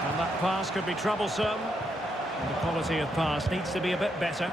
And that pass could be troublesome. And the quality of pass needs to be a bit better.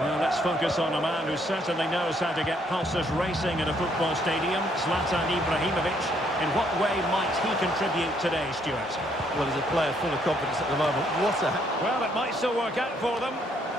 Well, let's focus on a man who certainly knows how to get pulses racing in a football stadium, Zlatan Ibrahimovic. In what way might he contribute today, Stuart? Well, he's a player full of confidence at the moment. What a... Well, it might still work out for them.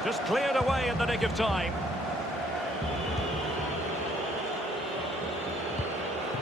Just cleared away in the nick of time.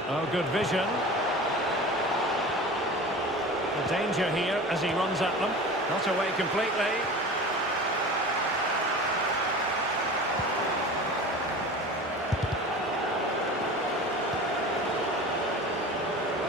Oh, good vision. The danger here as he runs at them. Not away completely.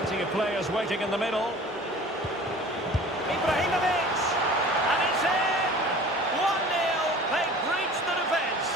Plenty of players waiting in the middle. Ibrahimovic! And it's in! 1-0. They breached the defence.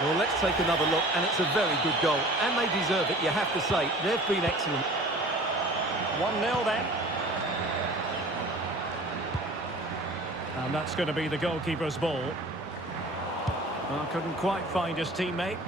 Well, let's take another look, and it's a very good goal. And they deserve it, you have to say. They've been excellent. 1-0 then. And that's going to be the goalkeeper's ball. Well, couldn't quite find his teammate.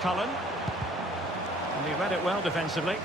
Cullen. And he read it well defensively.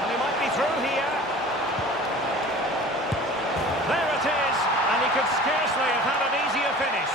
And he might be through here. There it is. And he could scarcely have had an easier finish.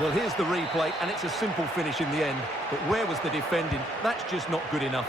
Well, here's the replay, and it's a simple finish in the end. But where was the defending? That's just not good enough.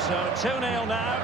So 2-0 now.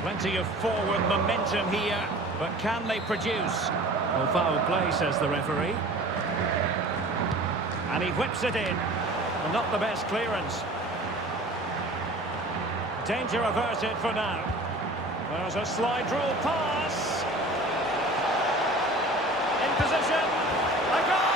Plenty of forward momentum here, but can they produce? Well, foul play, says the referee. And he whips it in. Well, not the best clearance. Danger averted for now. There's a slide rule pass. In position. A goal!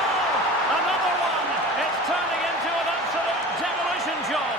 Another one! It's turning into an absolute demolition job.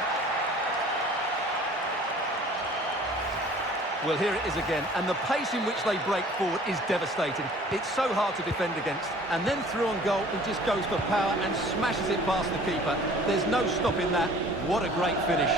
Well, here it is again, and the pace in which they break forward is devastating. It's so hard to defend against. And then through on goal, he just goes for power and smashes it past the keeper. There's no stopping that. What a great finish.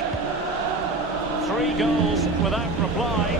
3 goals without reply.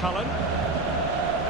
Cullen.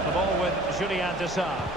The ball with Julien Dessart.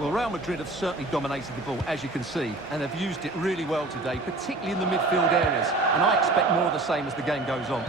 Well, Real Madrid have certainly dominated the ball, as you can see, and have used it really well today, particularly in the midfield areas. And I expect more of the same as the game goes on.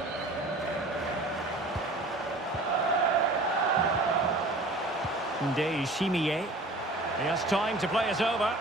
Ndeye-Shimiye. He has time to play it over.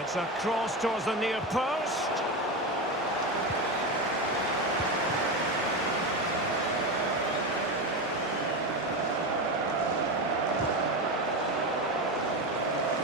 It's a cross towards the near post.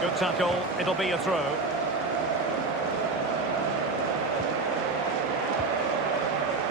Good tackle. It'll be a throw.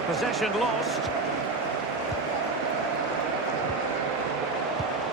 Possession lost.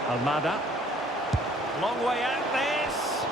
Almada. Long way out this.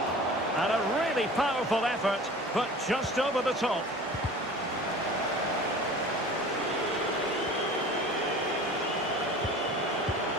And a really powerful effort, but just over the top.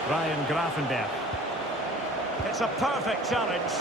Ryan Gravenberch. It's a perfect challenge.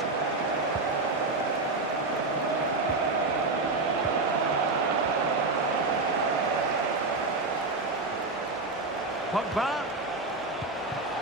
Pogba.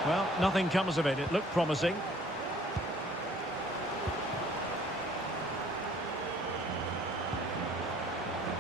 Well, nothing comes of it. It looked promising.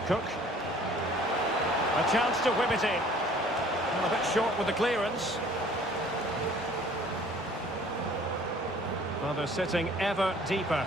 Cook. A chance to whip it in. Well, a bit short with the clearance. Well, they're sitting ever deeper.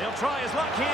He'll try his luck here.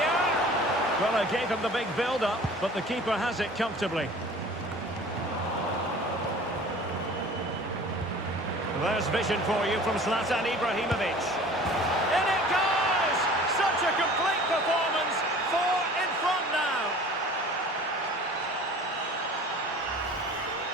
Well, I gave him the big build-up, but the keeper has it comfortably. There's vision for you from Zlatan Ibrahimovic. In it goes! Such a complete performance. 4 in front now.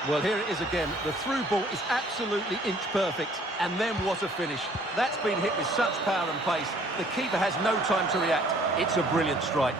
Well, here it is again. The through ball is absolutely inch perfect. And then what a finish. That's been hit with such power and pace. The keeper has no time to react. It's a brilliant strike.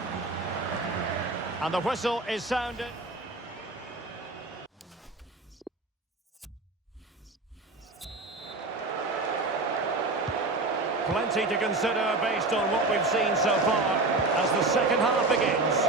And the whistle is sounded. Plenty to consider based on what we've seen so far as the second half begins.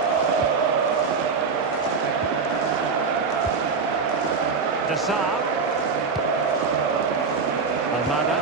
Dessart. Almada.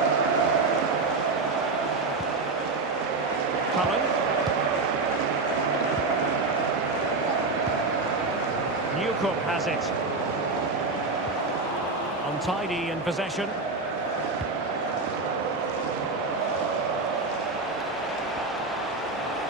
Cullen. Newcomb has it. Untidy in possession.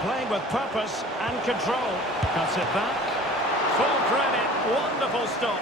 Playing with purpose and control. Cuts it back. Full credit. Wonderful stop.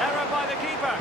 Error by the keeper.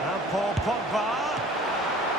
Now Paul Pogba.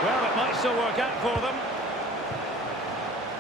Well, it might still work out for them.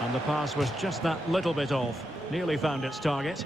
And the pass was just that little bit off. Nearly found its target.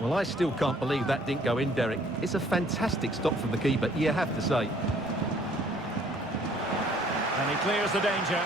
Well, I still can't believe that didn't go in, Derek. It's a fantastic stop from the keeper, you have to say. And he clears the danger.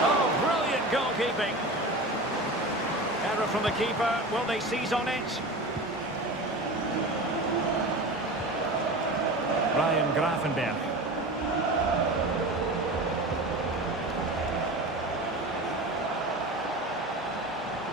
Oh, brilliant goalkeeping. Error from the keeper. Will they seize on it? Ryan Gravenberch.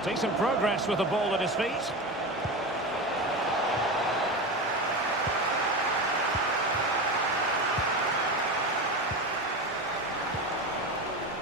Decent progress with the ball at his feet.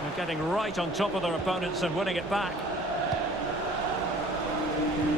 They're getting right on top of their opponents and winning it back.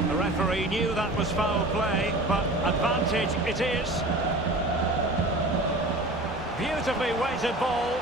The referee knew that was foul play, but advantage it is. Beautifully weighted ball.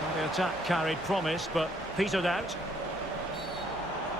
Well, the attack carried promise, but petered out.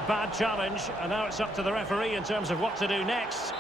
Bad challenge, and now it's up to the referee in terms of what to do next.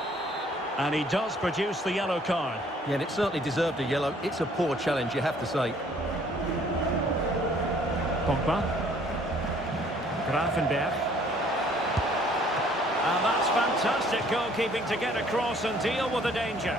And he does produce the yellow card. Yeah, and it certainly deserved a yellow. It's a poor challenge, you have to say. Pogba. Gravenberch. And that's fantastic goalkeeping to get across and deal with the danger.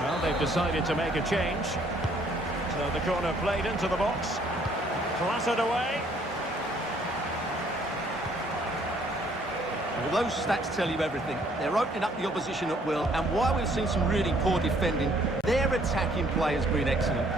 Well, they've decided to make a change. So the corner played into the box. Clattered away. Well, those stats tell you everything. They're opening up the opposition at will, and while we've seen some really poor defending, their attacking play has been excellent.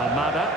Almada.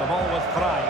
The ball with Frey.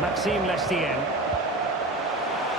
Maxime Lestien.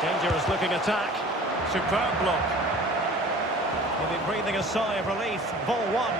Dangerous looking attack. Superb block. He'll be breathing a sigh of relief. Ball one.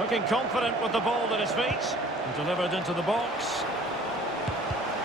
Looking confident with the ball at his feet. And delivered into the box.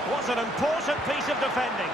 What an important piece of defending.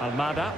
Almada.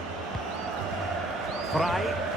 Frey.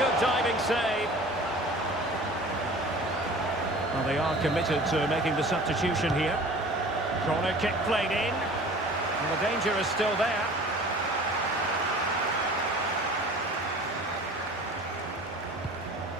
good diving save. Well, they are committed to making the substitution here. Corner kick played in. And the danger is still there.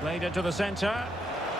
Played into the centre.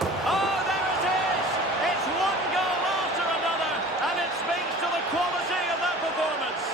Oh, there it is! It's one goal after another, and it speaks to the quality of that performance.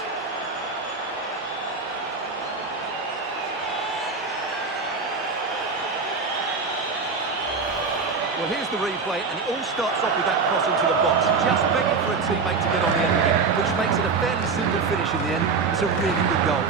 Well, here's the replay, and it all starts off with that cross into the box, just begging for a teammate to get on the end of it, which makes it a fairly simple finish in the end. It's a really good goal.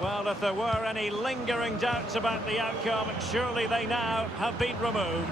Well, if there were any lingering doubts about the outcome, surely they now have been removed.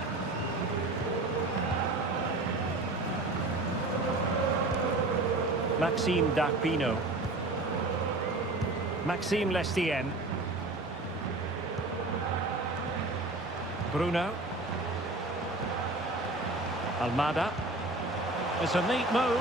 Maxime Darpino. Maxime Lestienne. Bruno. Almada. It's a neat move.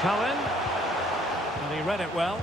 Cullen. And he read it well.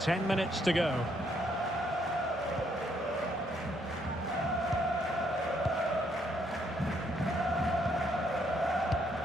10 minutes to go.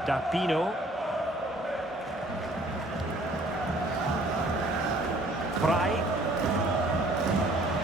Darpino. Frey.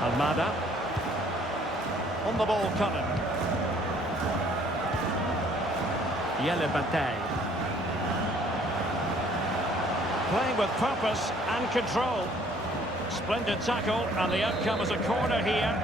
Almada. On the ball, Cullen. Yele Bataille. Playing with purpose and control. Splendid tackle, and the outcome is a corner here.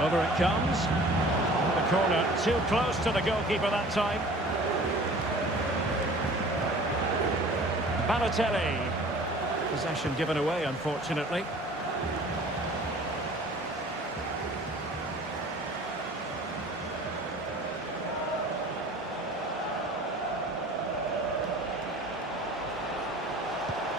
Over it comes. The corner too close to the goalkeeper that time. Balotelli. Possession given away, unfortunately.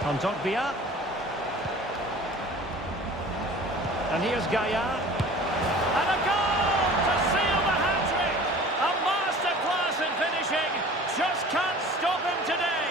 Kondogbia. And here's Gaillard. And a goal to seal the hat-trick! A masterclass in finishing. Just can't stop him today.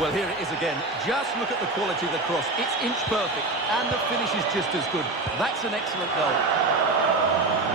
Well, here it is again. Just look at the quality of the cross. It's inch perfect, and the finish is just as good. That's an excellent goal.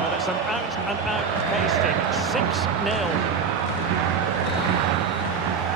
Well, it's an out-and-out pasting. 6-0.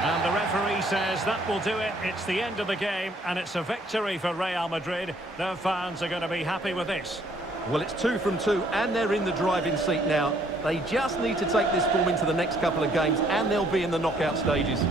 And the referee says that will do it. It's the end of the game, and it's a victory for Real Madrid. Their fans are going to be happy with this. Well, it's 2 from 2, and they're in the driving seat now. They just need to take this form into the next couple of games, and they'll be in the knockout stages.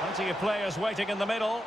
Plenty of players waiting in the middle.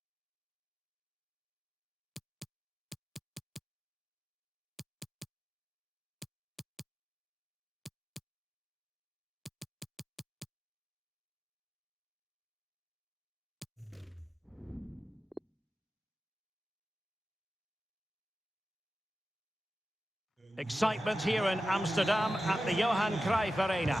Excitement here in Amsterdam at the Johan Cruyff Arena.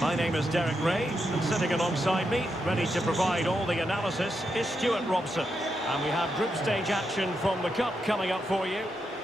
My name is Derek Ray, and sitting alongside me, ready to provide all the analysis, is Stuart Robson. And we have group stage action from the Cup coming up for you.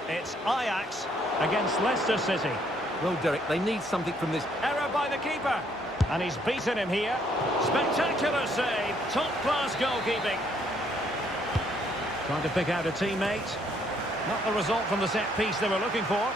It's Ajax against Leicester City. Well, Derek, they need something from this. Error by the keeper. And he's beaten him here. Spectacular save. Top-class goalkeeping. Trying to pick out a teammate. Not the result from the set piece they were looking for.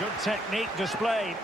Good technique displayed.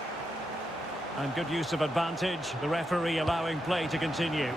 And good use of advantage. The referee allowing play to continue.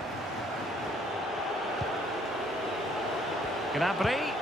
Gnabry.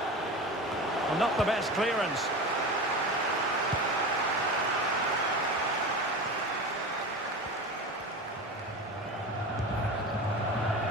Well, not the best clearance.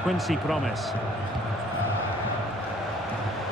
Quincy Promes.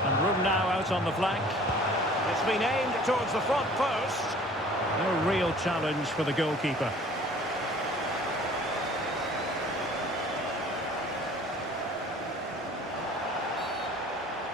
And room now out on the flank. It's been aimed towards the front post. No real challenge for the goalkeeper.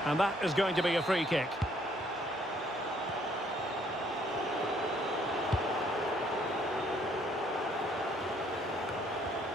And that is going to be a free kick.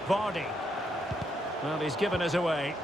Vardy. Well, he's given us away.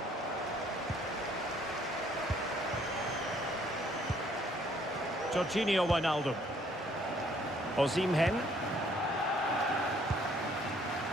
Jorginho Wijnaldum. Osimhen.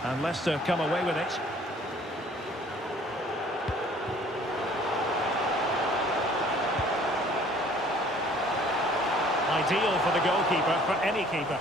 And Leicester come away with it. Ideal for the goalkeeper, for any keeper.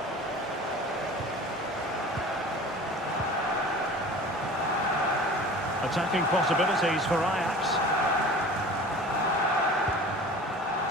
Attacking possibilities for Ajax.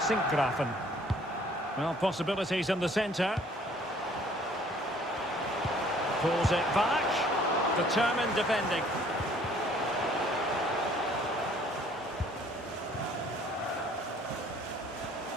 Sinkgrafen. Well, possibilities in the centre. Pulls it back. Determined defending.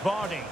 Vardy.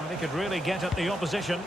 Well, he could really get at the opposition.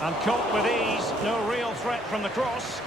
And caught with ease. No real threat from the cross.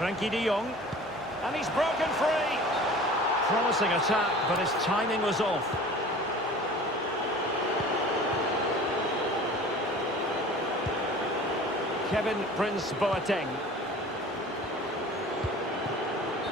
Frenkie de Jong. And he's broken free. Promising attack, but his timing was off. Kevin Prince Boateng.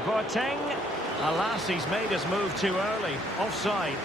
Boateng. Alas, he's made his move too early. Offside.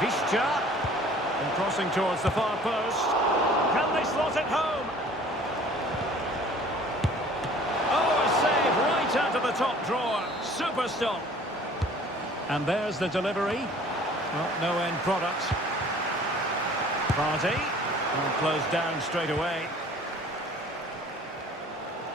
Visca. And crossing towards the far post. Can they slot it home? Oh, a save right out of the top drawer. Super stop. And there's the delivery. Well, no end product. Vardy. And closed down straight away.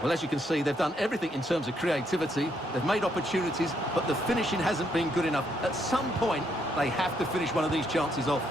Well, as you can see, they've done everything in terms of creativity. They've made opportunities, but the finishing hasn't been good enough. At some point, they have to finish one of these chances off.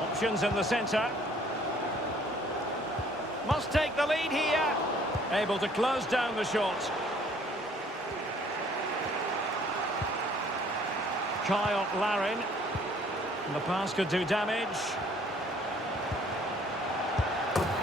Options in the centre. Must take the lead here. Able to close down the shot. Kyle Larin. And the pass could do damage.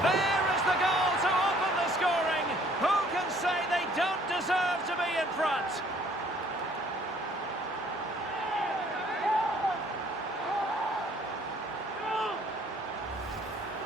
There is the goal to open the scoring. Who can say they don't deserve to be in front?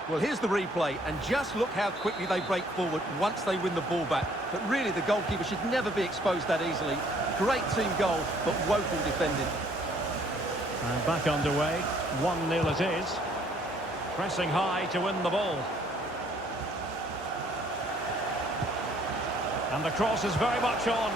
Well, here's the replay, and just look how quickly they break forward once they win the ball back. But really, the goalkeeper should never be exposed that easily. Great team goal, but woeful defending. And back underway, 1-0 it is. Pressing high to win the ball. And the cross is very much on.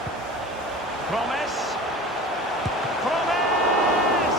Promes. Promes!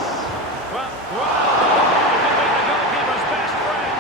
Well, wow! It could be the goalkeeper's best friend.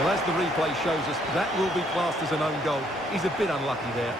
Well, as the replay shows us, that will be classed as an own goal. He's a bit unlucky there.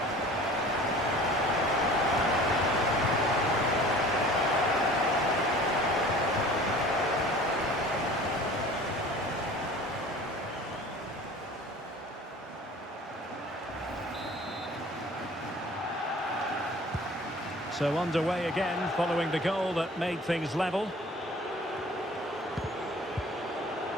So underway again, following the goal that made things level.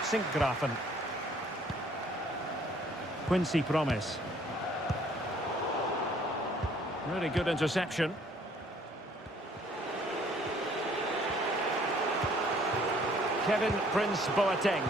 Sinkgrafen. Quincy Promes. Really good interception. Kevin Prince Boateng.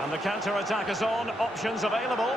And the counter-attack is on, options available.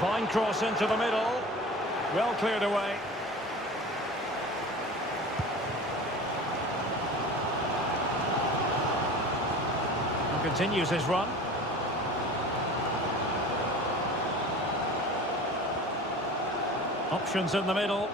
Fine cross into the middle. Well cleared away. And continues his run. Options in the middle.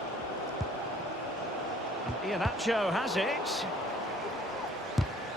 And Iheanacho has it.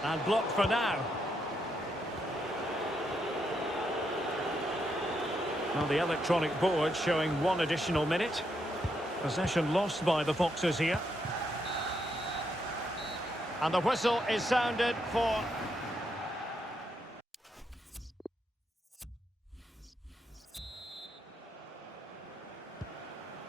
And blocked for now. Well, the electronic board showing 1 additional minute. Possession lost by the Foxes here. And the whistle is sounded for...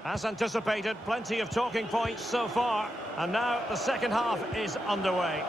As anticipated, plenty of talking points so far. And now the second half is underway.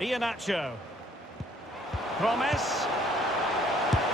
Iheanacho. Promes.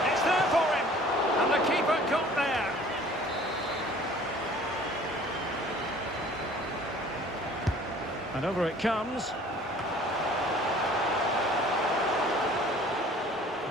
It's there for him. And the keeper got there. And over it comes.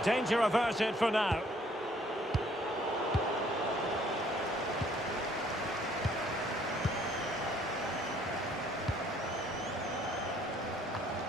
Danger averted for now.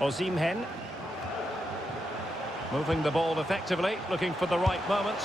Osimhen. Moving the ball effectively, looking for the right moment.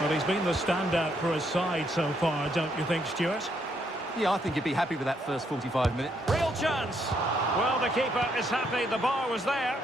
Well, he's been the standout for his side so far, don't you think, Stuart? Yeah, I think he'd be happy with that first 45 minutes. Real chance. Well, the keeper is happy the bar was there.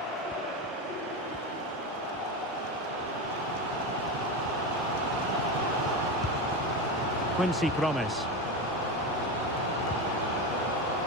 Quincy Promes.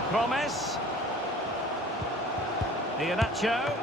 Promes. Iheanacho.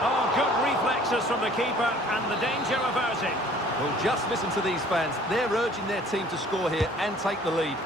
Oh, good reflexes from the keeper and the danger averted. Well, just listen to these fans. They're urging their team to score here and take the lead.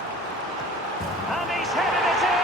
And he's headed it in!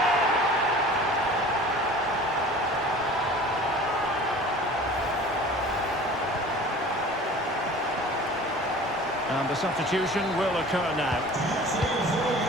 And the substitution will occur now.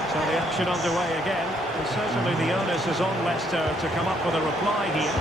So the action underway again. And certainly the onus is on Leicester to come up with a reply here.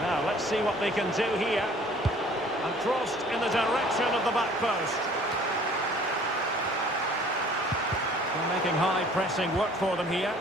Now, let's see what they can do here. And crossed in the direction of the back post. They're making high pressing work for them here.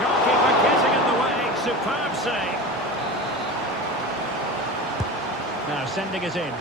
Goalkeeper getting in the way. Superb save. Now, sending it in.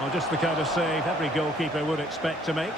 Well, just the kind of save every goalkeeper would expect to make.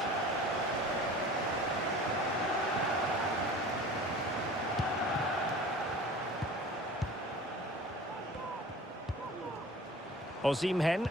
Osimhen.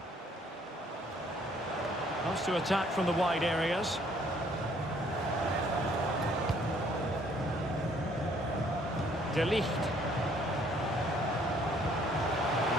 Wants to attack from the wide areas. De Ligt.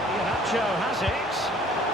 Iheanacho has it.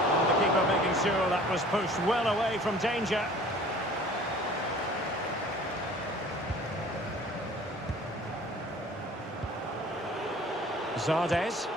And the keeper making sure that was pushed well away from danger. Zardes.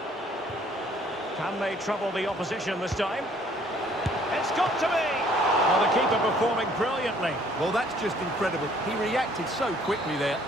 Can they trouble the opposition this time? It's got to be! Well, the keeper performing brilliantly. Well, that's just incredible. He reacted so quickly there.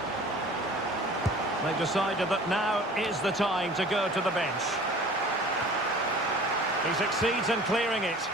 They've decided that now is the time to go to the bench. He succeeds in clearing it.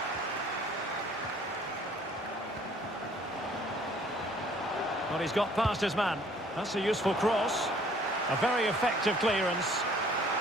Well, he's got past his man. That's a useful cross. A very effective clearance.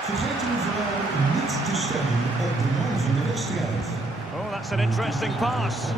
Vergeet uw vooral niet te stemmen op de man van de wedstrijd. Oh, that's an interesting pass.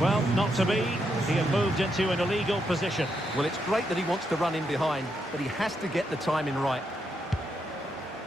Well, not to be. He had moved into an illegal position. Well, it's great that he wants to run in behind, but he has to get the timing right.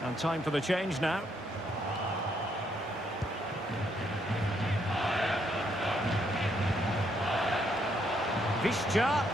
And time for the change now. Visca.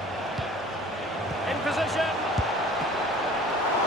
In position.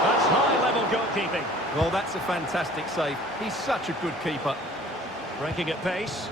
That's high-level goalkeeping. Well, that's a fantastic save. He's such a good keeper. Breaking at pace.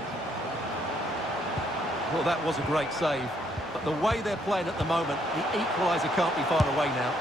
Well, that was a great save. But the way they're playing at the moment, the equaliser can't be far away now.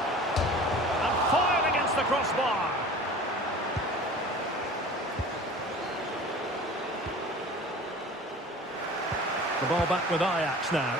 And fired against the crossbar. The ball back with Ajax now.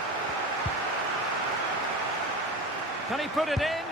Can he put it in?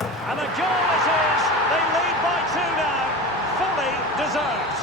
And the goal it is! They lead by 2 now. Fully deserved.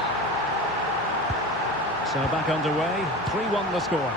So back underway. 3-1 the score.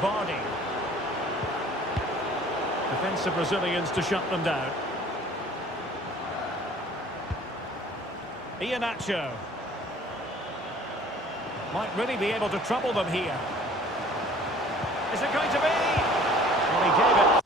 Vardy. Defensive Brazilians to shut them down. Iheanacho. Might really be able to trouble them here. Is it going to be? Well, he gave it.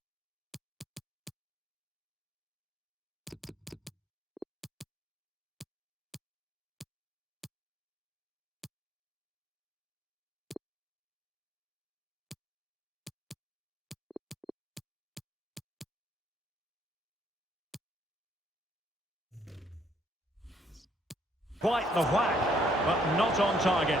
Quite the whack, but not on target.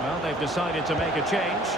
Well, they've decided to make a change.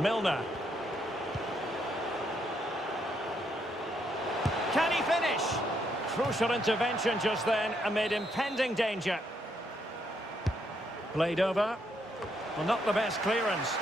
Milner. Can he finish? Crucial intervention just then amid impending danger. Played over. Well, not the best clearance.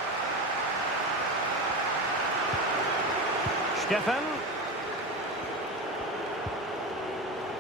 Steffen.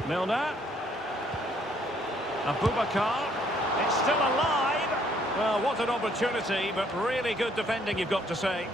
Milner. Abubakar. It's still alive. Well, what an opportunity, but really good defending, you've got to say.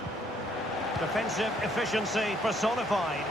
Defensive efficiency personified.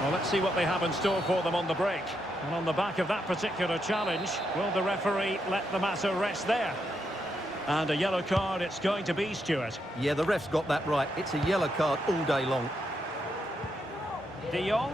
Well, let's see what they have in store for them on the break. And on the back of that particular challenge, will the referee let the matter rest there? And a yellow card it's going to be, Stuart. Yeah, the ref's got that right. It's a yellow card all day long. De Jong.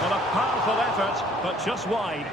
Well, a powerful effort, but just wide.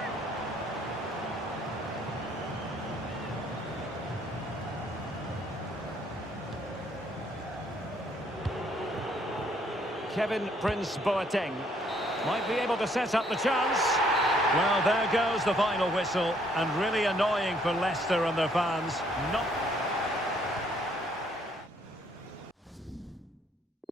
Kevin Prince Boateng might be able to set up the chance. Well, there goes the final whistle, and really annoying for Leicester and their fans. Not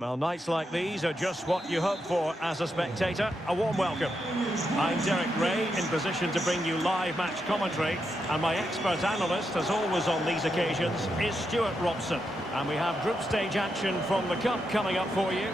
Well, nights like these are just what you hope for as a spectator. A warm welcome. I'm Derek Ray, in position to bring you live match commentary. And my expert analyst, as always on these occasions, is Stuart Robson. And we have group stage action from the Cup coming up for you.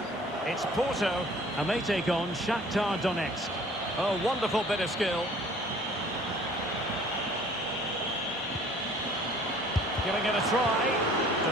It's Porto, and they take on Shakhtar Donetsk. Oh, wonderful bit of skill. Giving it a try.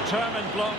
Determined block.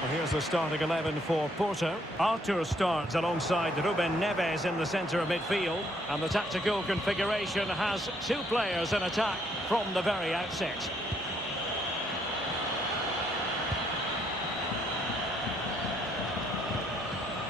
Well, here's the starting 11 for Porto. Artur starts alongside Ruben Neves in the centre of midfield. And the tactical configuration has two players in attack from the very outset.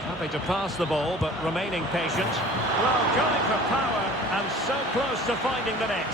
Happy to pass the ball, but remaining patient. Well, going for power, and so close to finding the net.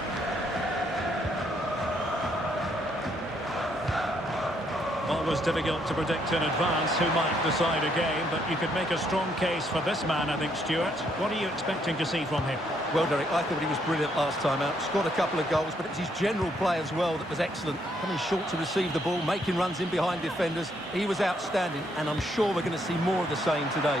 Always difficult to predict in advance who might decide a game, but you could make a strong case for this man, I think, Stuart. What are you expecting to see from him? Well, Derek, I thought he was brilliant last time out. Scored a couple of goals, but it was his general play as well that was excellent. Coming short to receive the ball, making runs in behind defenders. He was outstanding, and I'm sure we're going to see more of the same today.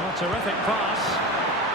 A terrific pass.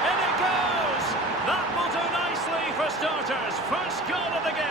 In it goes! That will do nicely for starters. First goal of the game.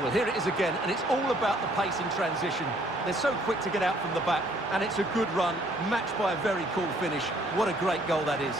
Well, here it is again, and it's all about the pace in transition. They're so quick to get out from the back, and it's a good run, matched by a very cool finish. What a great goal that is.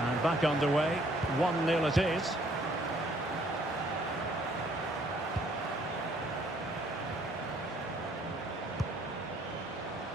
And back underway. 1-0 it is.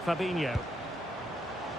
Fabinho.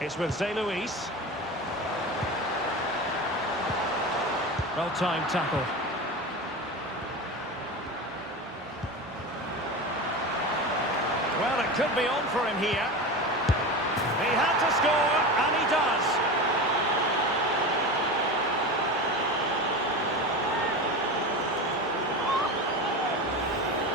It's with Zé Luis. Well-timed tackle. Well, it could be on for him here. He had to score, and he does.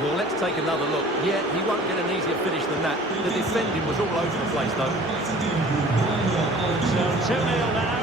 Well, let's take another look. Yeah, he won't get an easier finish than that. The defending was all over the place, though. So 2-0 now.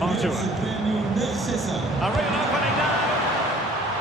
Artur. A real opening now.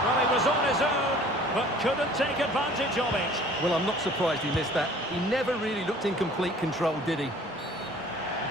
Well, he was on his own, but couldn't take advantage of it. Well, I'm not surprised he missed that. He never really looked in complete control, did he?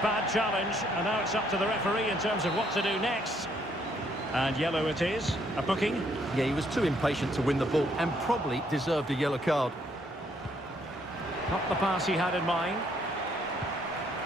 Bad challenge, and now it's up to the referee in terms of what to do next. And yellow it is. A booking. Yeah, he was too impatient to win the ball and probably deserved a yellow card. Not the pass he had in mind.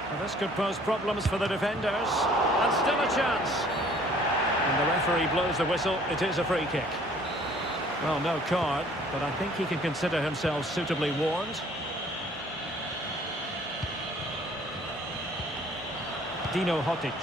Well, this could pose problems for the defenders. And still a chance. And the referee blows the whistle. It is a free kick. Well, no card, but I think he can consider himself suitably warned. Dino Hotic.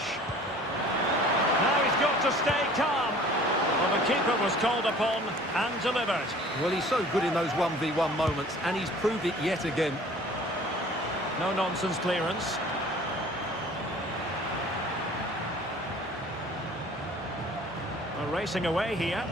Now he's got to stay calm. Well, the keeper was called upon and delivered. Well, he's so good in those 1v1 moments, and he's proved it yet again. No-nonsense clearance. Well, racing away here.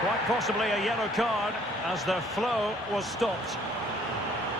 Quite possibly a yellow card as the flow was stopped.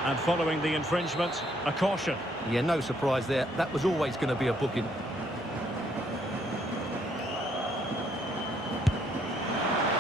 And following the infringement, a caution. Yeah, no surprise there. That was always going to be a booking.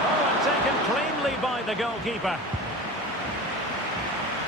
Oh, and taken cleanly by the goalkeeper.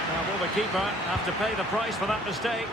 Now, will the keeper have to pay the price for that mistake?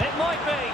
It might be.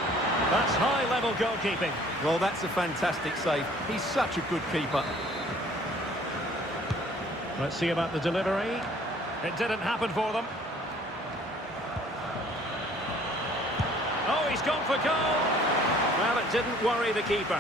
That's high-level goalkeeping. Well, that's a fantastic save. He's such a good keeper. Let's see about the delivery. It didn't happen for them. Oh, he's gone for goal. Well, it didn't worry the keeper.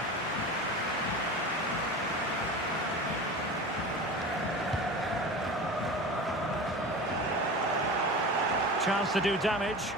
Chance to do damage.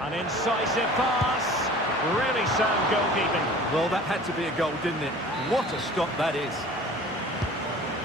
An incisive pass. Really sound goalkeeping. Well, that had to be a goal, didn't it? What a stop that is.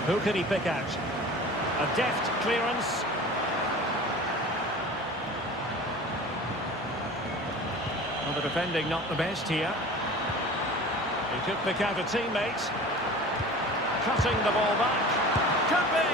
Who can he pick out? A deft clearance. the defending not the best here. He could pick out a teammate. Cutting the ball back. Could be!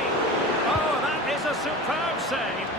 Oh, that is a superb save.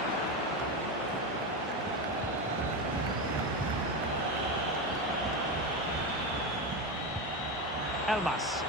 Elmas.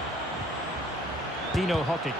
Dino Hotic.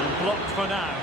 And blocked for now.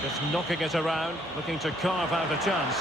Just knocking it around, looking to carve out a chance.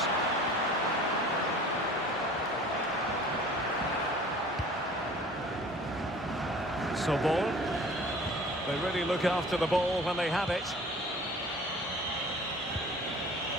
Sobol. They really look after the ball when they have it.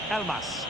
Elmas.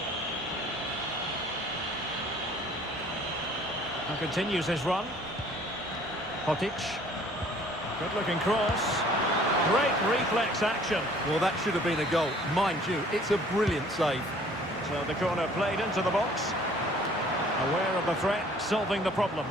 And continues his run. Hotic. Good looking cross. Great reflex action. Well, that should have been a goal. Mind you, it's a brilliant save. So the corner played into the box. Aware of the threat, solving the problem.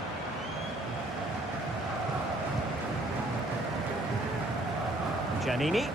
Giannini.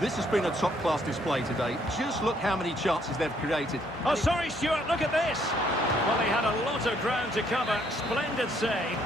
This has been a top-class display today. Just look how many chances they've created. Oh, sorry, Stuart, look at this. Well, he had a lot of ground to cover. Splendid save.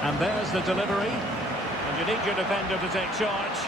And there's the delivery. And you need your defender to take charge.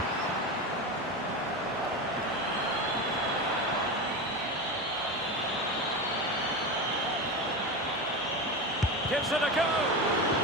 Gives it a go.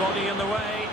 Body in the way.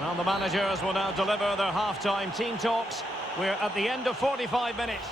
Well, the managers will now deliver their half-time team talks. We're at the end of 45 minutes.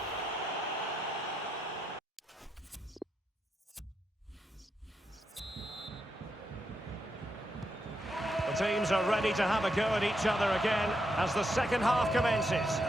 The teams are ready to have a go at each other again as the second half commences.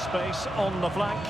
Space on the flank.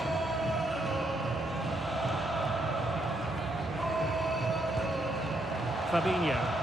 Fabinho.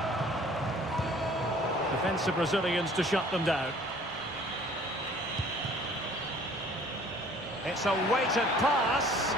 Defensive Brazilians to shut them down. It's a weighted pass.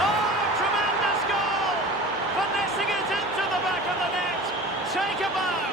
Oh, tremendous goal! Finessing it into the back of the net. Take a bow.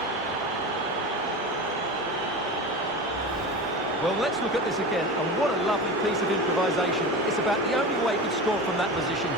Well, let's look at this again, and what a lovely piece of improvisation. It's about the only way he could score from that position.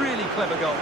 Really clever goal.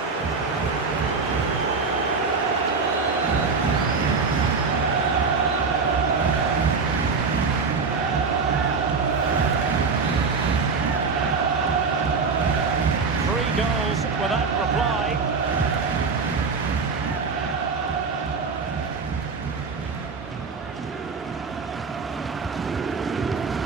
Without reply.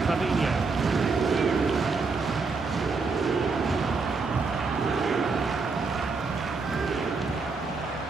Fabinho.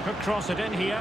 Could cross it in here.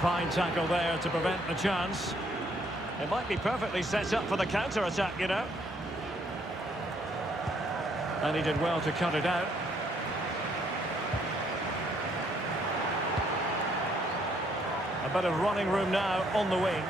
Fine tackle there to prevent the chance. It might be perfectly set up for the counter-attack, you know. And he did well to cut it out. A bit of running room now on the wing.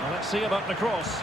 Well, let's see about the cross.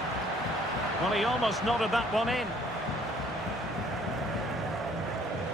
Well, he almost nodded that one in.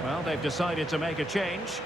Well, they've decided to make a change.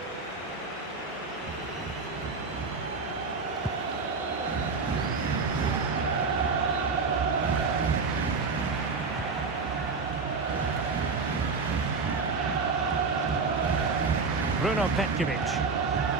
Bruno Petkovic.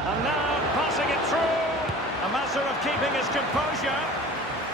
And now passing it through. A matter of keeping his composure.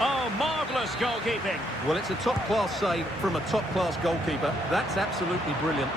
Oh, marvellous goalkeeping. Well, it's a top-class save from a top-class goalkeeper. That's absolutely brilliant.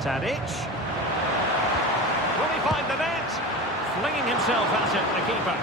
Tadic. Will he find the net? Flinging himself at it, the keeper.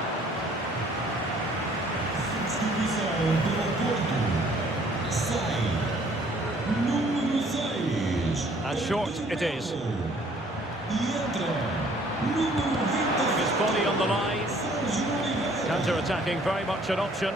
And short it is. His body on the line. Counter-attacking, very much an option.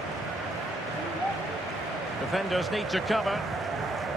Defenders need to cover.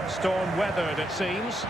Storm weathered, it seems.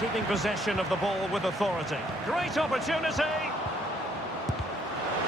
Keeping possession of the ball with authority. Great opportunity.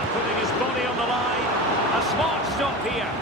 And putting his body on the line. A smart stop here.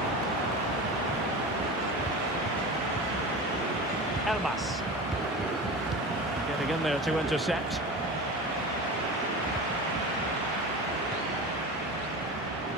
Elmas. Getting in there to intercept.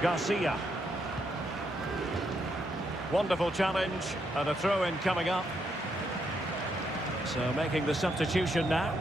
Garcia. Wonderful challenge, and a throw-in coming up. So making the substitution now.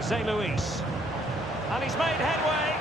Zé Luis. And he's made headway.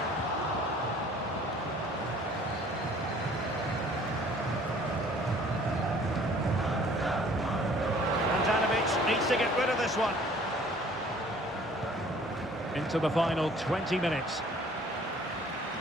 Handanovic needs to get rid of this one. Into the final 20 minutes.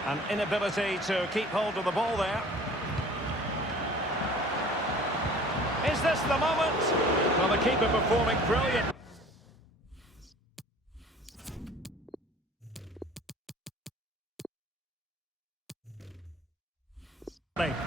An inability to keep hold of the ball there. Is this the moment? Well, the keeper performing brilliant.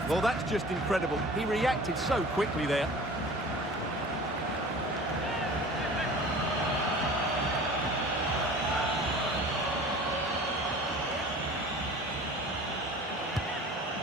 Well, that's just incredible. He reacted so quickly there.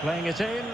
Playing it in.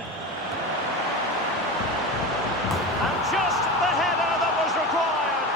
And just the header that was required.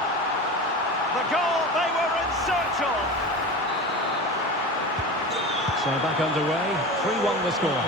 The goal they were in search of. So back underway. 3-1 the score.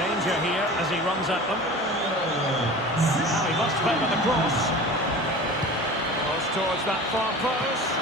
Danger here as he runs at them. Now he must favour the cross. Goes towards that far post.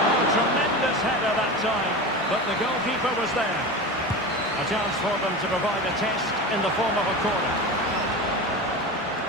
Oh, tremendous header that time, but the goalkeeper was there. A chance for them to provide a test in the form of a corner.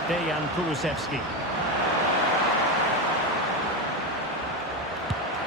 Dejan Kulusevski.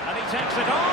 And he takes it on.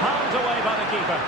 Pounded away by the keeper.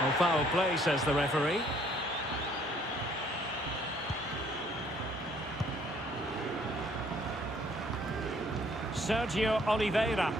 Oh, foul play, says the referee. Sergio Oliveira.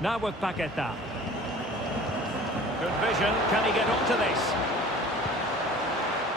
Now with Paqueta. Good vision. Can he get onto this?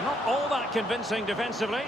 Not all that convincing defensively.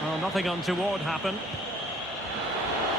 Well, nothing untoward happened.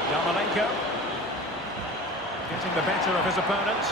Yarmolenko. Getting the better of his opponent.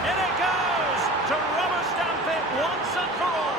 In it goes! To rubber stamp it once and for all.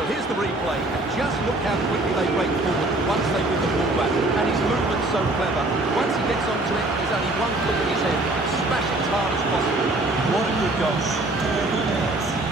Well, here's the replay. Just look how quickly they break forward once they win the ball back. And his movement's so clever. Once he gets onto it, there's only one flick of his head. Smash it as hard as possible. What a good goal.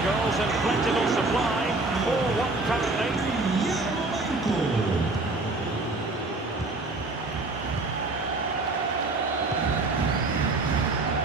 Goals in plentiful supply. 4-1 currently.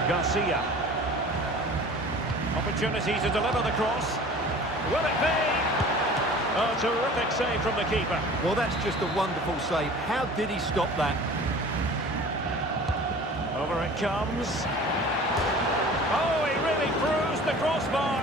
Garcia. Opportunity to deliver the cross. Will it be? A terrific save from the keeper. Well, that's just a wonderful save. How did he stop that? Over it comes. Oh, he really bruised the crossbar.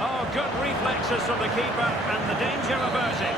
Oh, good reflexes from the keeper and the danger averted.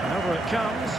And over it comes.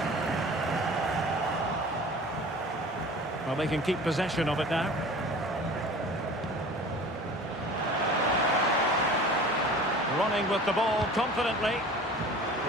Well, they can keep possession of it now. Running with the ball confidently.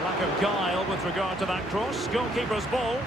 Lack of guile with regard to that cross. Goalkeeper's ball.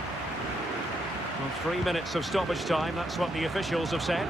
Well, 3 minutes of stoppage time, that's what the officials have said.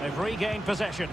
They've regained possession.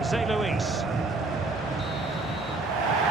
Zé Luis.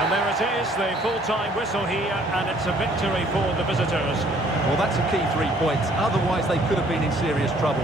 And there it is, the full-time whistle here, and it's a victory for the visitors. Well, that's a key 3 points. Otherwise, they could have been in serious trouble.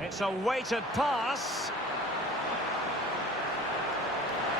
It's a weighted pass.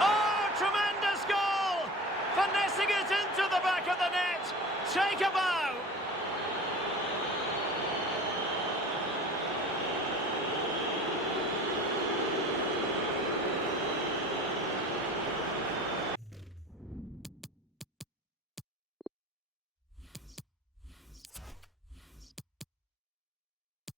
Oh, tremendous goal! Finessing it into the back of the net. Take a bow.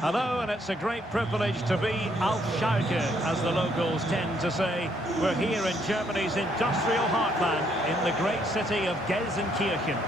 Hello, and it's a great privilege to be auf Schalke, as the locals tend to say. We're here in Germany's industrial heartland, in the great city of Gelsenkirchen.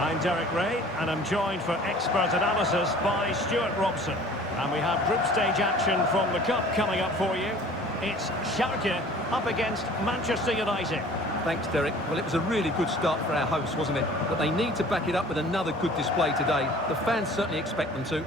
I'm Derek Ray, and I'm joined for expert analysis by Stuart Robson. And we have group stage action from the Cup coming up for you. It's Schalke up against Manchester United. Thanks, Derek. Well, it was a really good start for our hosts, wasn't it? But they need to back it up with another good display today. The fans certainly expect them to.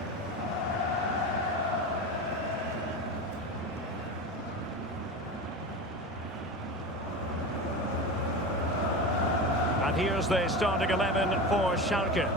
And here's the starting 11 for Schalke.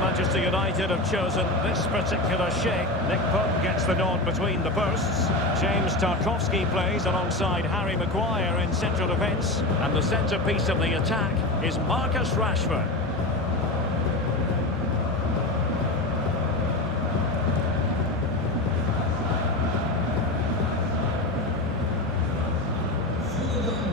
Manchester United have chosen this particular shape. Nick Pope gets the nod between the posts. James Tarkowski plays alongside Harry Maguire in central defence. And the centrepiece of the attack is Marcus Rashford.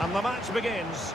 And the match begins.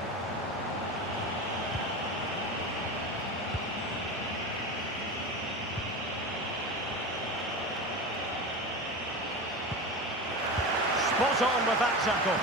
Spot on with that tackle.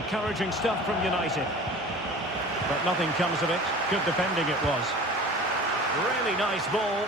Encouraging stuff from United. But nothing comes of it. Good defending it was. Really nice ball.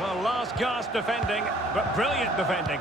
Well, last gasp defending, but brilliant defending.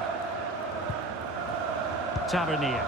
Tavernier.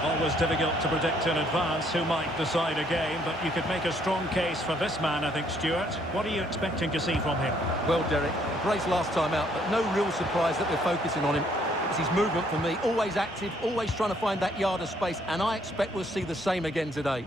Always difficult to predict in advance who might decide a game, but you could make a strong case for this man, I think, Stuart. What are you expecting to see from him? Well, Derek, brace last time out, but no real surprise that we're focusing on him. It's his movement for me, always active, always trying to find that yard of space, and I expect we'll see the same again today.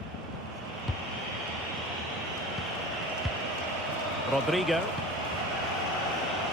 Rodrigo.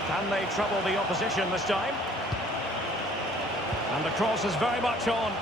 Can they trouble the opposition this time? And the cross is very much on.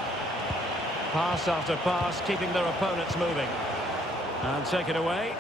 Pass after pass, keeping their opponents moving. And take it away.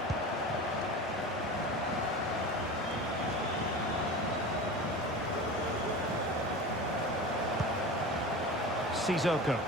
Sissoko.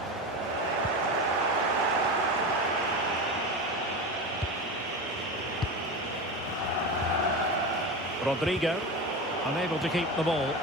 Rodrigo, unable to keep the ball.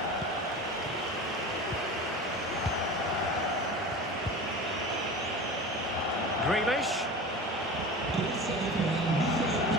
Grealish.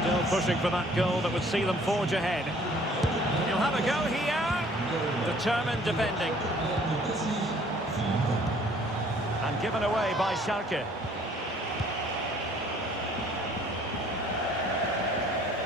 Still pushing for that goal that would see them forge ahead. He'll have a go here. Determined defending. And given away by Schalke.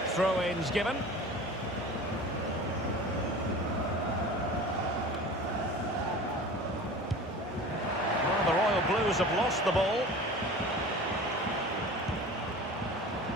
Throw-ins given. Well, the Royal Blues have lost the ball.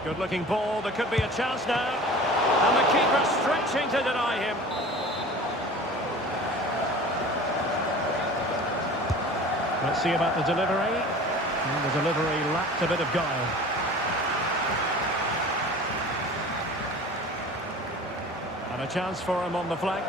Good-looking ball. There could be a chance now. And the keeper stretching to deny him. Let's see about the delivery. And the delivery lacked a bit of guile. And a chance for him on the flank.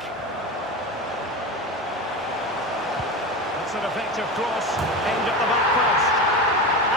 That's an effective cross aimed at the back post.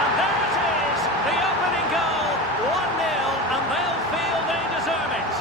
And there it is! The opening goal! 1-0, and they'll feel they deserve it.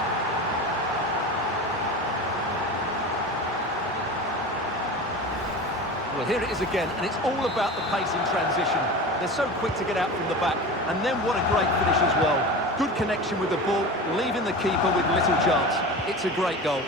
Well, here it is again, and it's all about the pace in transition. They're so quick to get out from the back, and then what a great finish as well. Good connection with the ball, leaving the keeper with little chance. It's a great goal.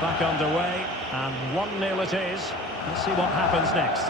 Back underway, and 1-0 it is. Let's see what happens next.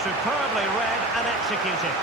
Superbly read and executed.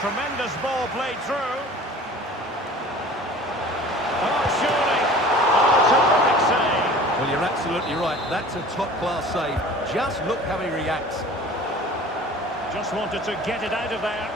Tremendous ball played through. That's a top-class save. Just look how he reacts. Just wanted to get it out of there.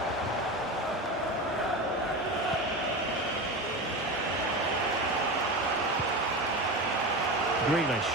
Grealish.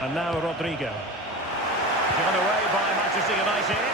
And now Rodrigo. Given away by Manchester United.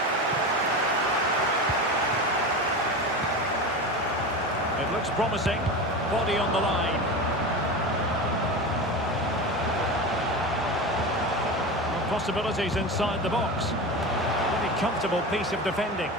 It looks promising. Body on the line. Possibilities inside the box. Really comfortable piece of defending.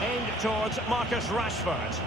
Aimed towards Marcus Rashford.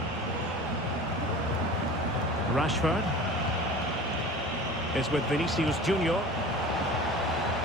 Rashford is with Vinicius Junior.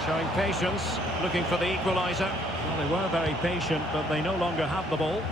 Showing patience, looking for the equaliser. Well, they were very patient, but they no longer have the ball.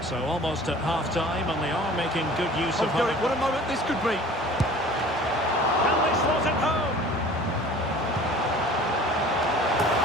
So almost at half-time, and they are making good use of Derek, what a moment this could be. Can they slot it home?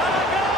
And a goal!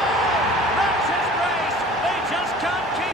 That's his brace! They just can't keep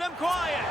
them quiet.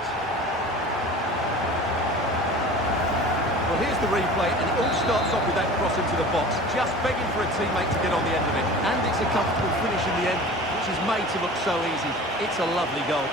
Well, here's the replay, and it all starts off with that cross into the box, just begging for a teammate to get on the end of it. And it's a comfortable finish in the end, which is made to look so easy. It's a lovely goal.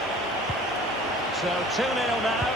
So 2-0 now.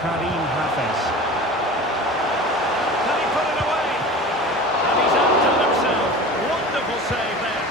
Karim Hafez. Can he put it away? And he's outdone himself. Wonderful save there.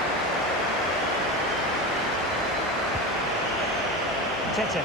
Tete.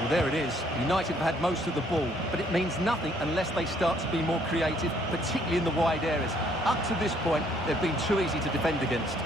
Well, there it is. United have had most of the ball, but it means nothing unless they start to be more creative, particularly in the wide areas. Up to this point, they've been too easy to defend against.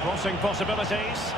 Crossing possibilities.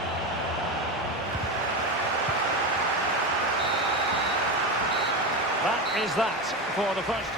That is that for the first.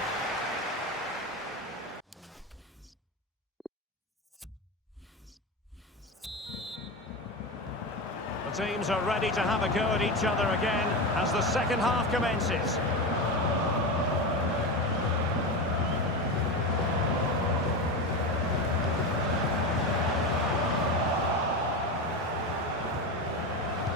The teams are ready to have a go at each other again as the second half commences.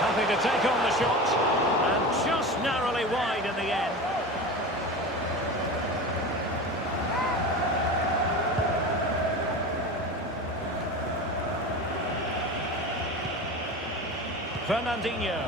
Happy to take on the shot, and just narrowly wide in the end. Fernandinho.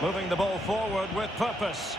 Moving the ball forward with purpose.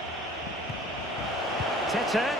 Tete.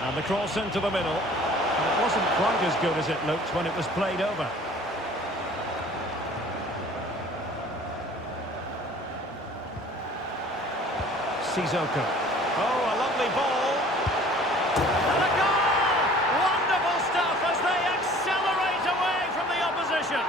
And the cross into the middle. And it wasn't quite as good as it looked when it was played over. Sissoko. Oh, a lovely ball. And a goal! Wonderful stuff as they accelerate away from the opposition.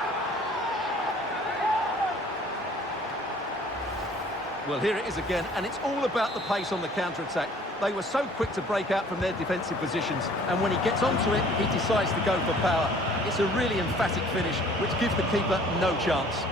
Well, here it is again, and it's all about the pace on the counter-attack. They were so quick to break out from their defensive positions, and when he gets onto it, he decides to go for power. It's a really emphatic finish, which gives the keeper no chance.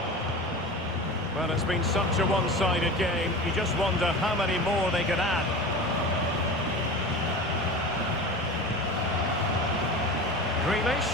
Well, it's been such a one-sided game. You just wonder how many more they could add. Grealish.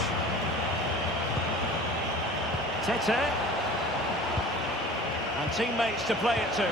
Tete. And teammates to play it to.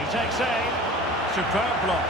He takes aim. Superb block.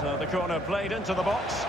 So the corner played into the box.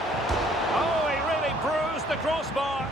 Oh, he really bruised the crossbar.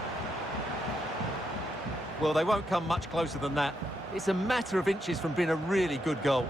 Well, they won't come much closer than that. It's a matter of inches from being a really good goal.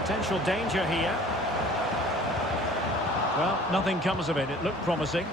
Potential danger here. Well, nothing comes of it. It looked promising.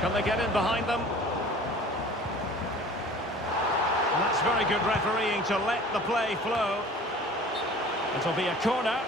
Can they get in behind them? That's very good refereeing to let the play flow. It'll be a corner.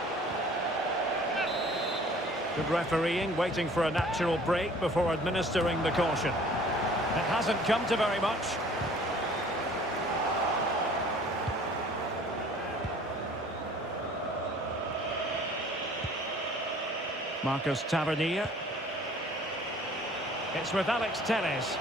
Good refereeing, waiting for a natural break before administering the caution. It hasn't come to very much. Marcus Tavernier. It's with Alex Telles.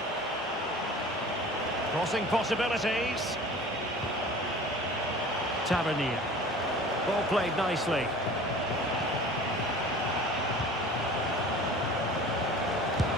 Crossing possibilities. Tavernier. Ball played nicely.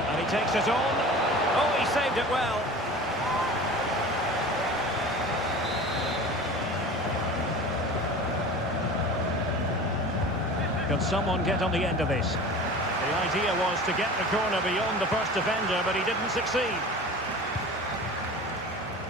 And he takes it on. Oh, he saved it well. Can someone get on the end of this? The idea was to get the corner beyond the first defender, but he didn't succeed.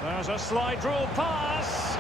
There's a slide rule pass.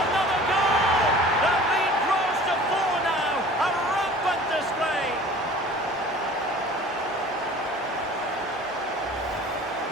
Another goal! The lead grows to 4 now. A rampant display.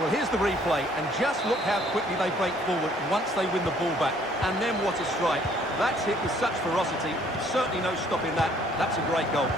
Well, here's the replay, and just look how quickly they break forward once they win the ball back. And then what a strike. That's hit with such ferocity. Certainly no stopping that. That's a great goal.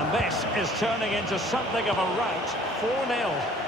And this is turning into something of a rout. 4-0.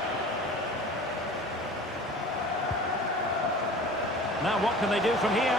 Now what can they do from here?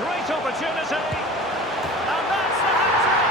Great opportunity. And that's the hat-trick.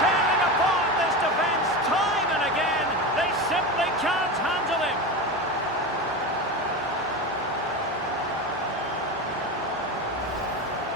Tearing apart this defence time and again. They simply can't handle him.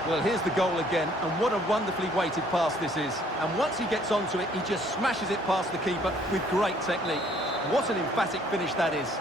Well, here's the goal again, and what a wonderfully weighted pass this is. And once he gets onto it, he just smashes it past the keeper with great technique. What an emphatic finish that is.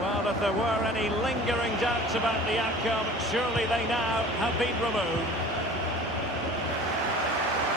Well, if there were any lingering doubts about the outcome, surely they now have been removed.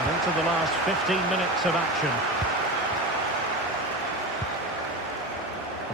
And into the last 15 minutes of action.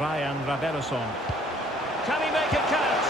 Ryan Raveloson. Can he make it count?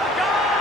A goal!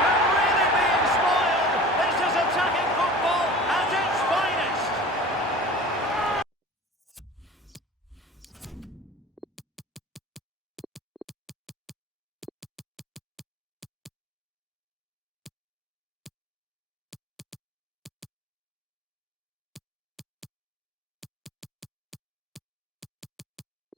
They're really being spoiled. This is attacking football at its finest.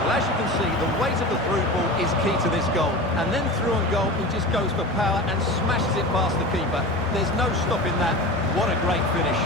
Well, as you can see, the weight of the through ball is key to this goal. And then through on goal, he just goes for power and smashes it past the keeper. There's no stopping that. What a great finish.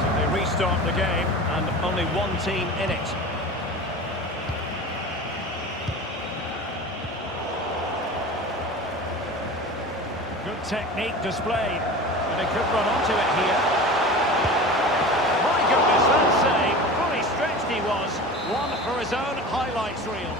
So they restart the game and only one team in it. Good technique displayed. And he could run onto it here. My goodness, that save. Fully stretched he was. One for his own highlights reel.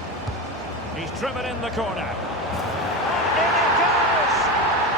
He's driven in the corner. And in it goes!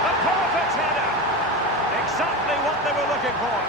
The perfect header. Exactly what they were looking for.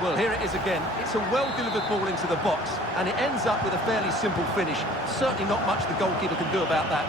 Well, here it is again. It's a well-delivered ball into the box, and it ends up with a fairly simple finish. Certainly not much the goalkeeper can do about that.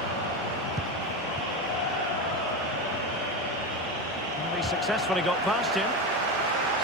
And he successfully got past him.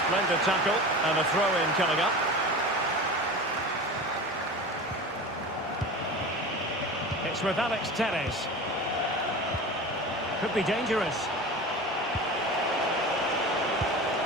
Splendid tackle, and a throw-in coming up. It's with Alex Telles. Could be dangerous.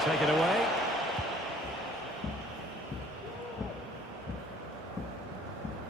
Take it away.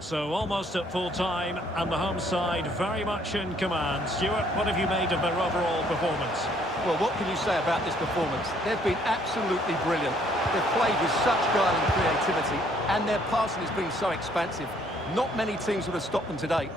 So almost at full time, and the home side very much in command. Stuart, what have you made of their overall performance? Well, what can you say about this performance? They've been absolutely brilliant. They've played with such guile and creativity, and their passing has been so expansive. Not many teams would have stopped them today.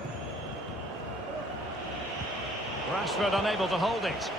Rashford unable to hold it.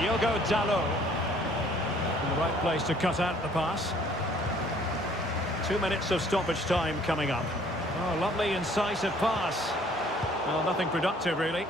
Diogo Dalot in the right place to cut out the pass. 2 minutes of stoppage time coming up. Oh, lovely incisive pass. Well, nothing productive, really.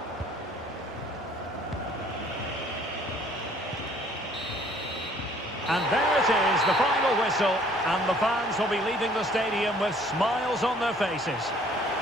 And there it is, the final whistle, and the fans will be leaving the stadium with smiles on their faces.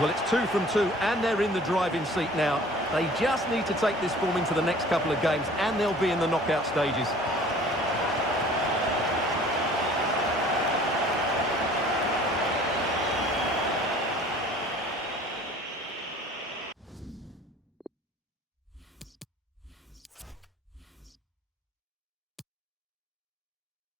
Well, it's 2 from 2, and they're in the driving seat now. They just need to take this form into the next couple of games, and they'll be in the knockout stages.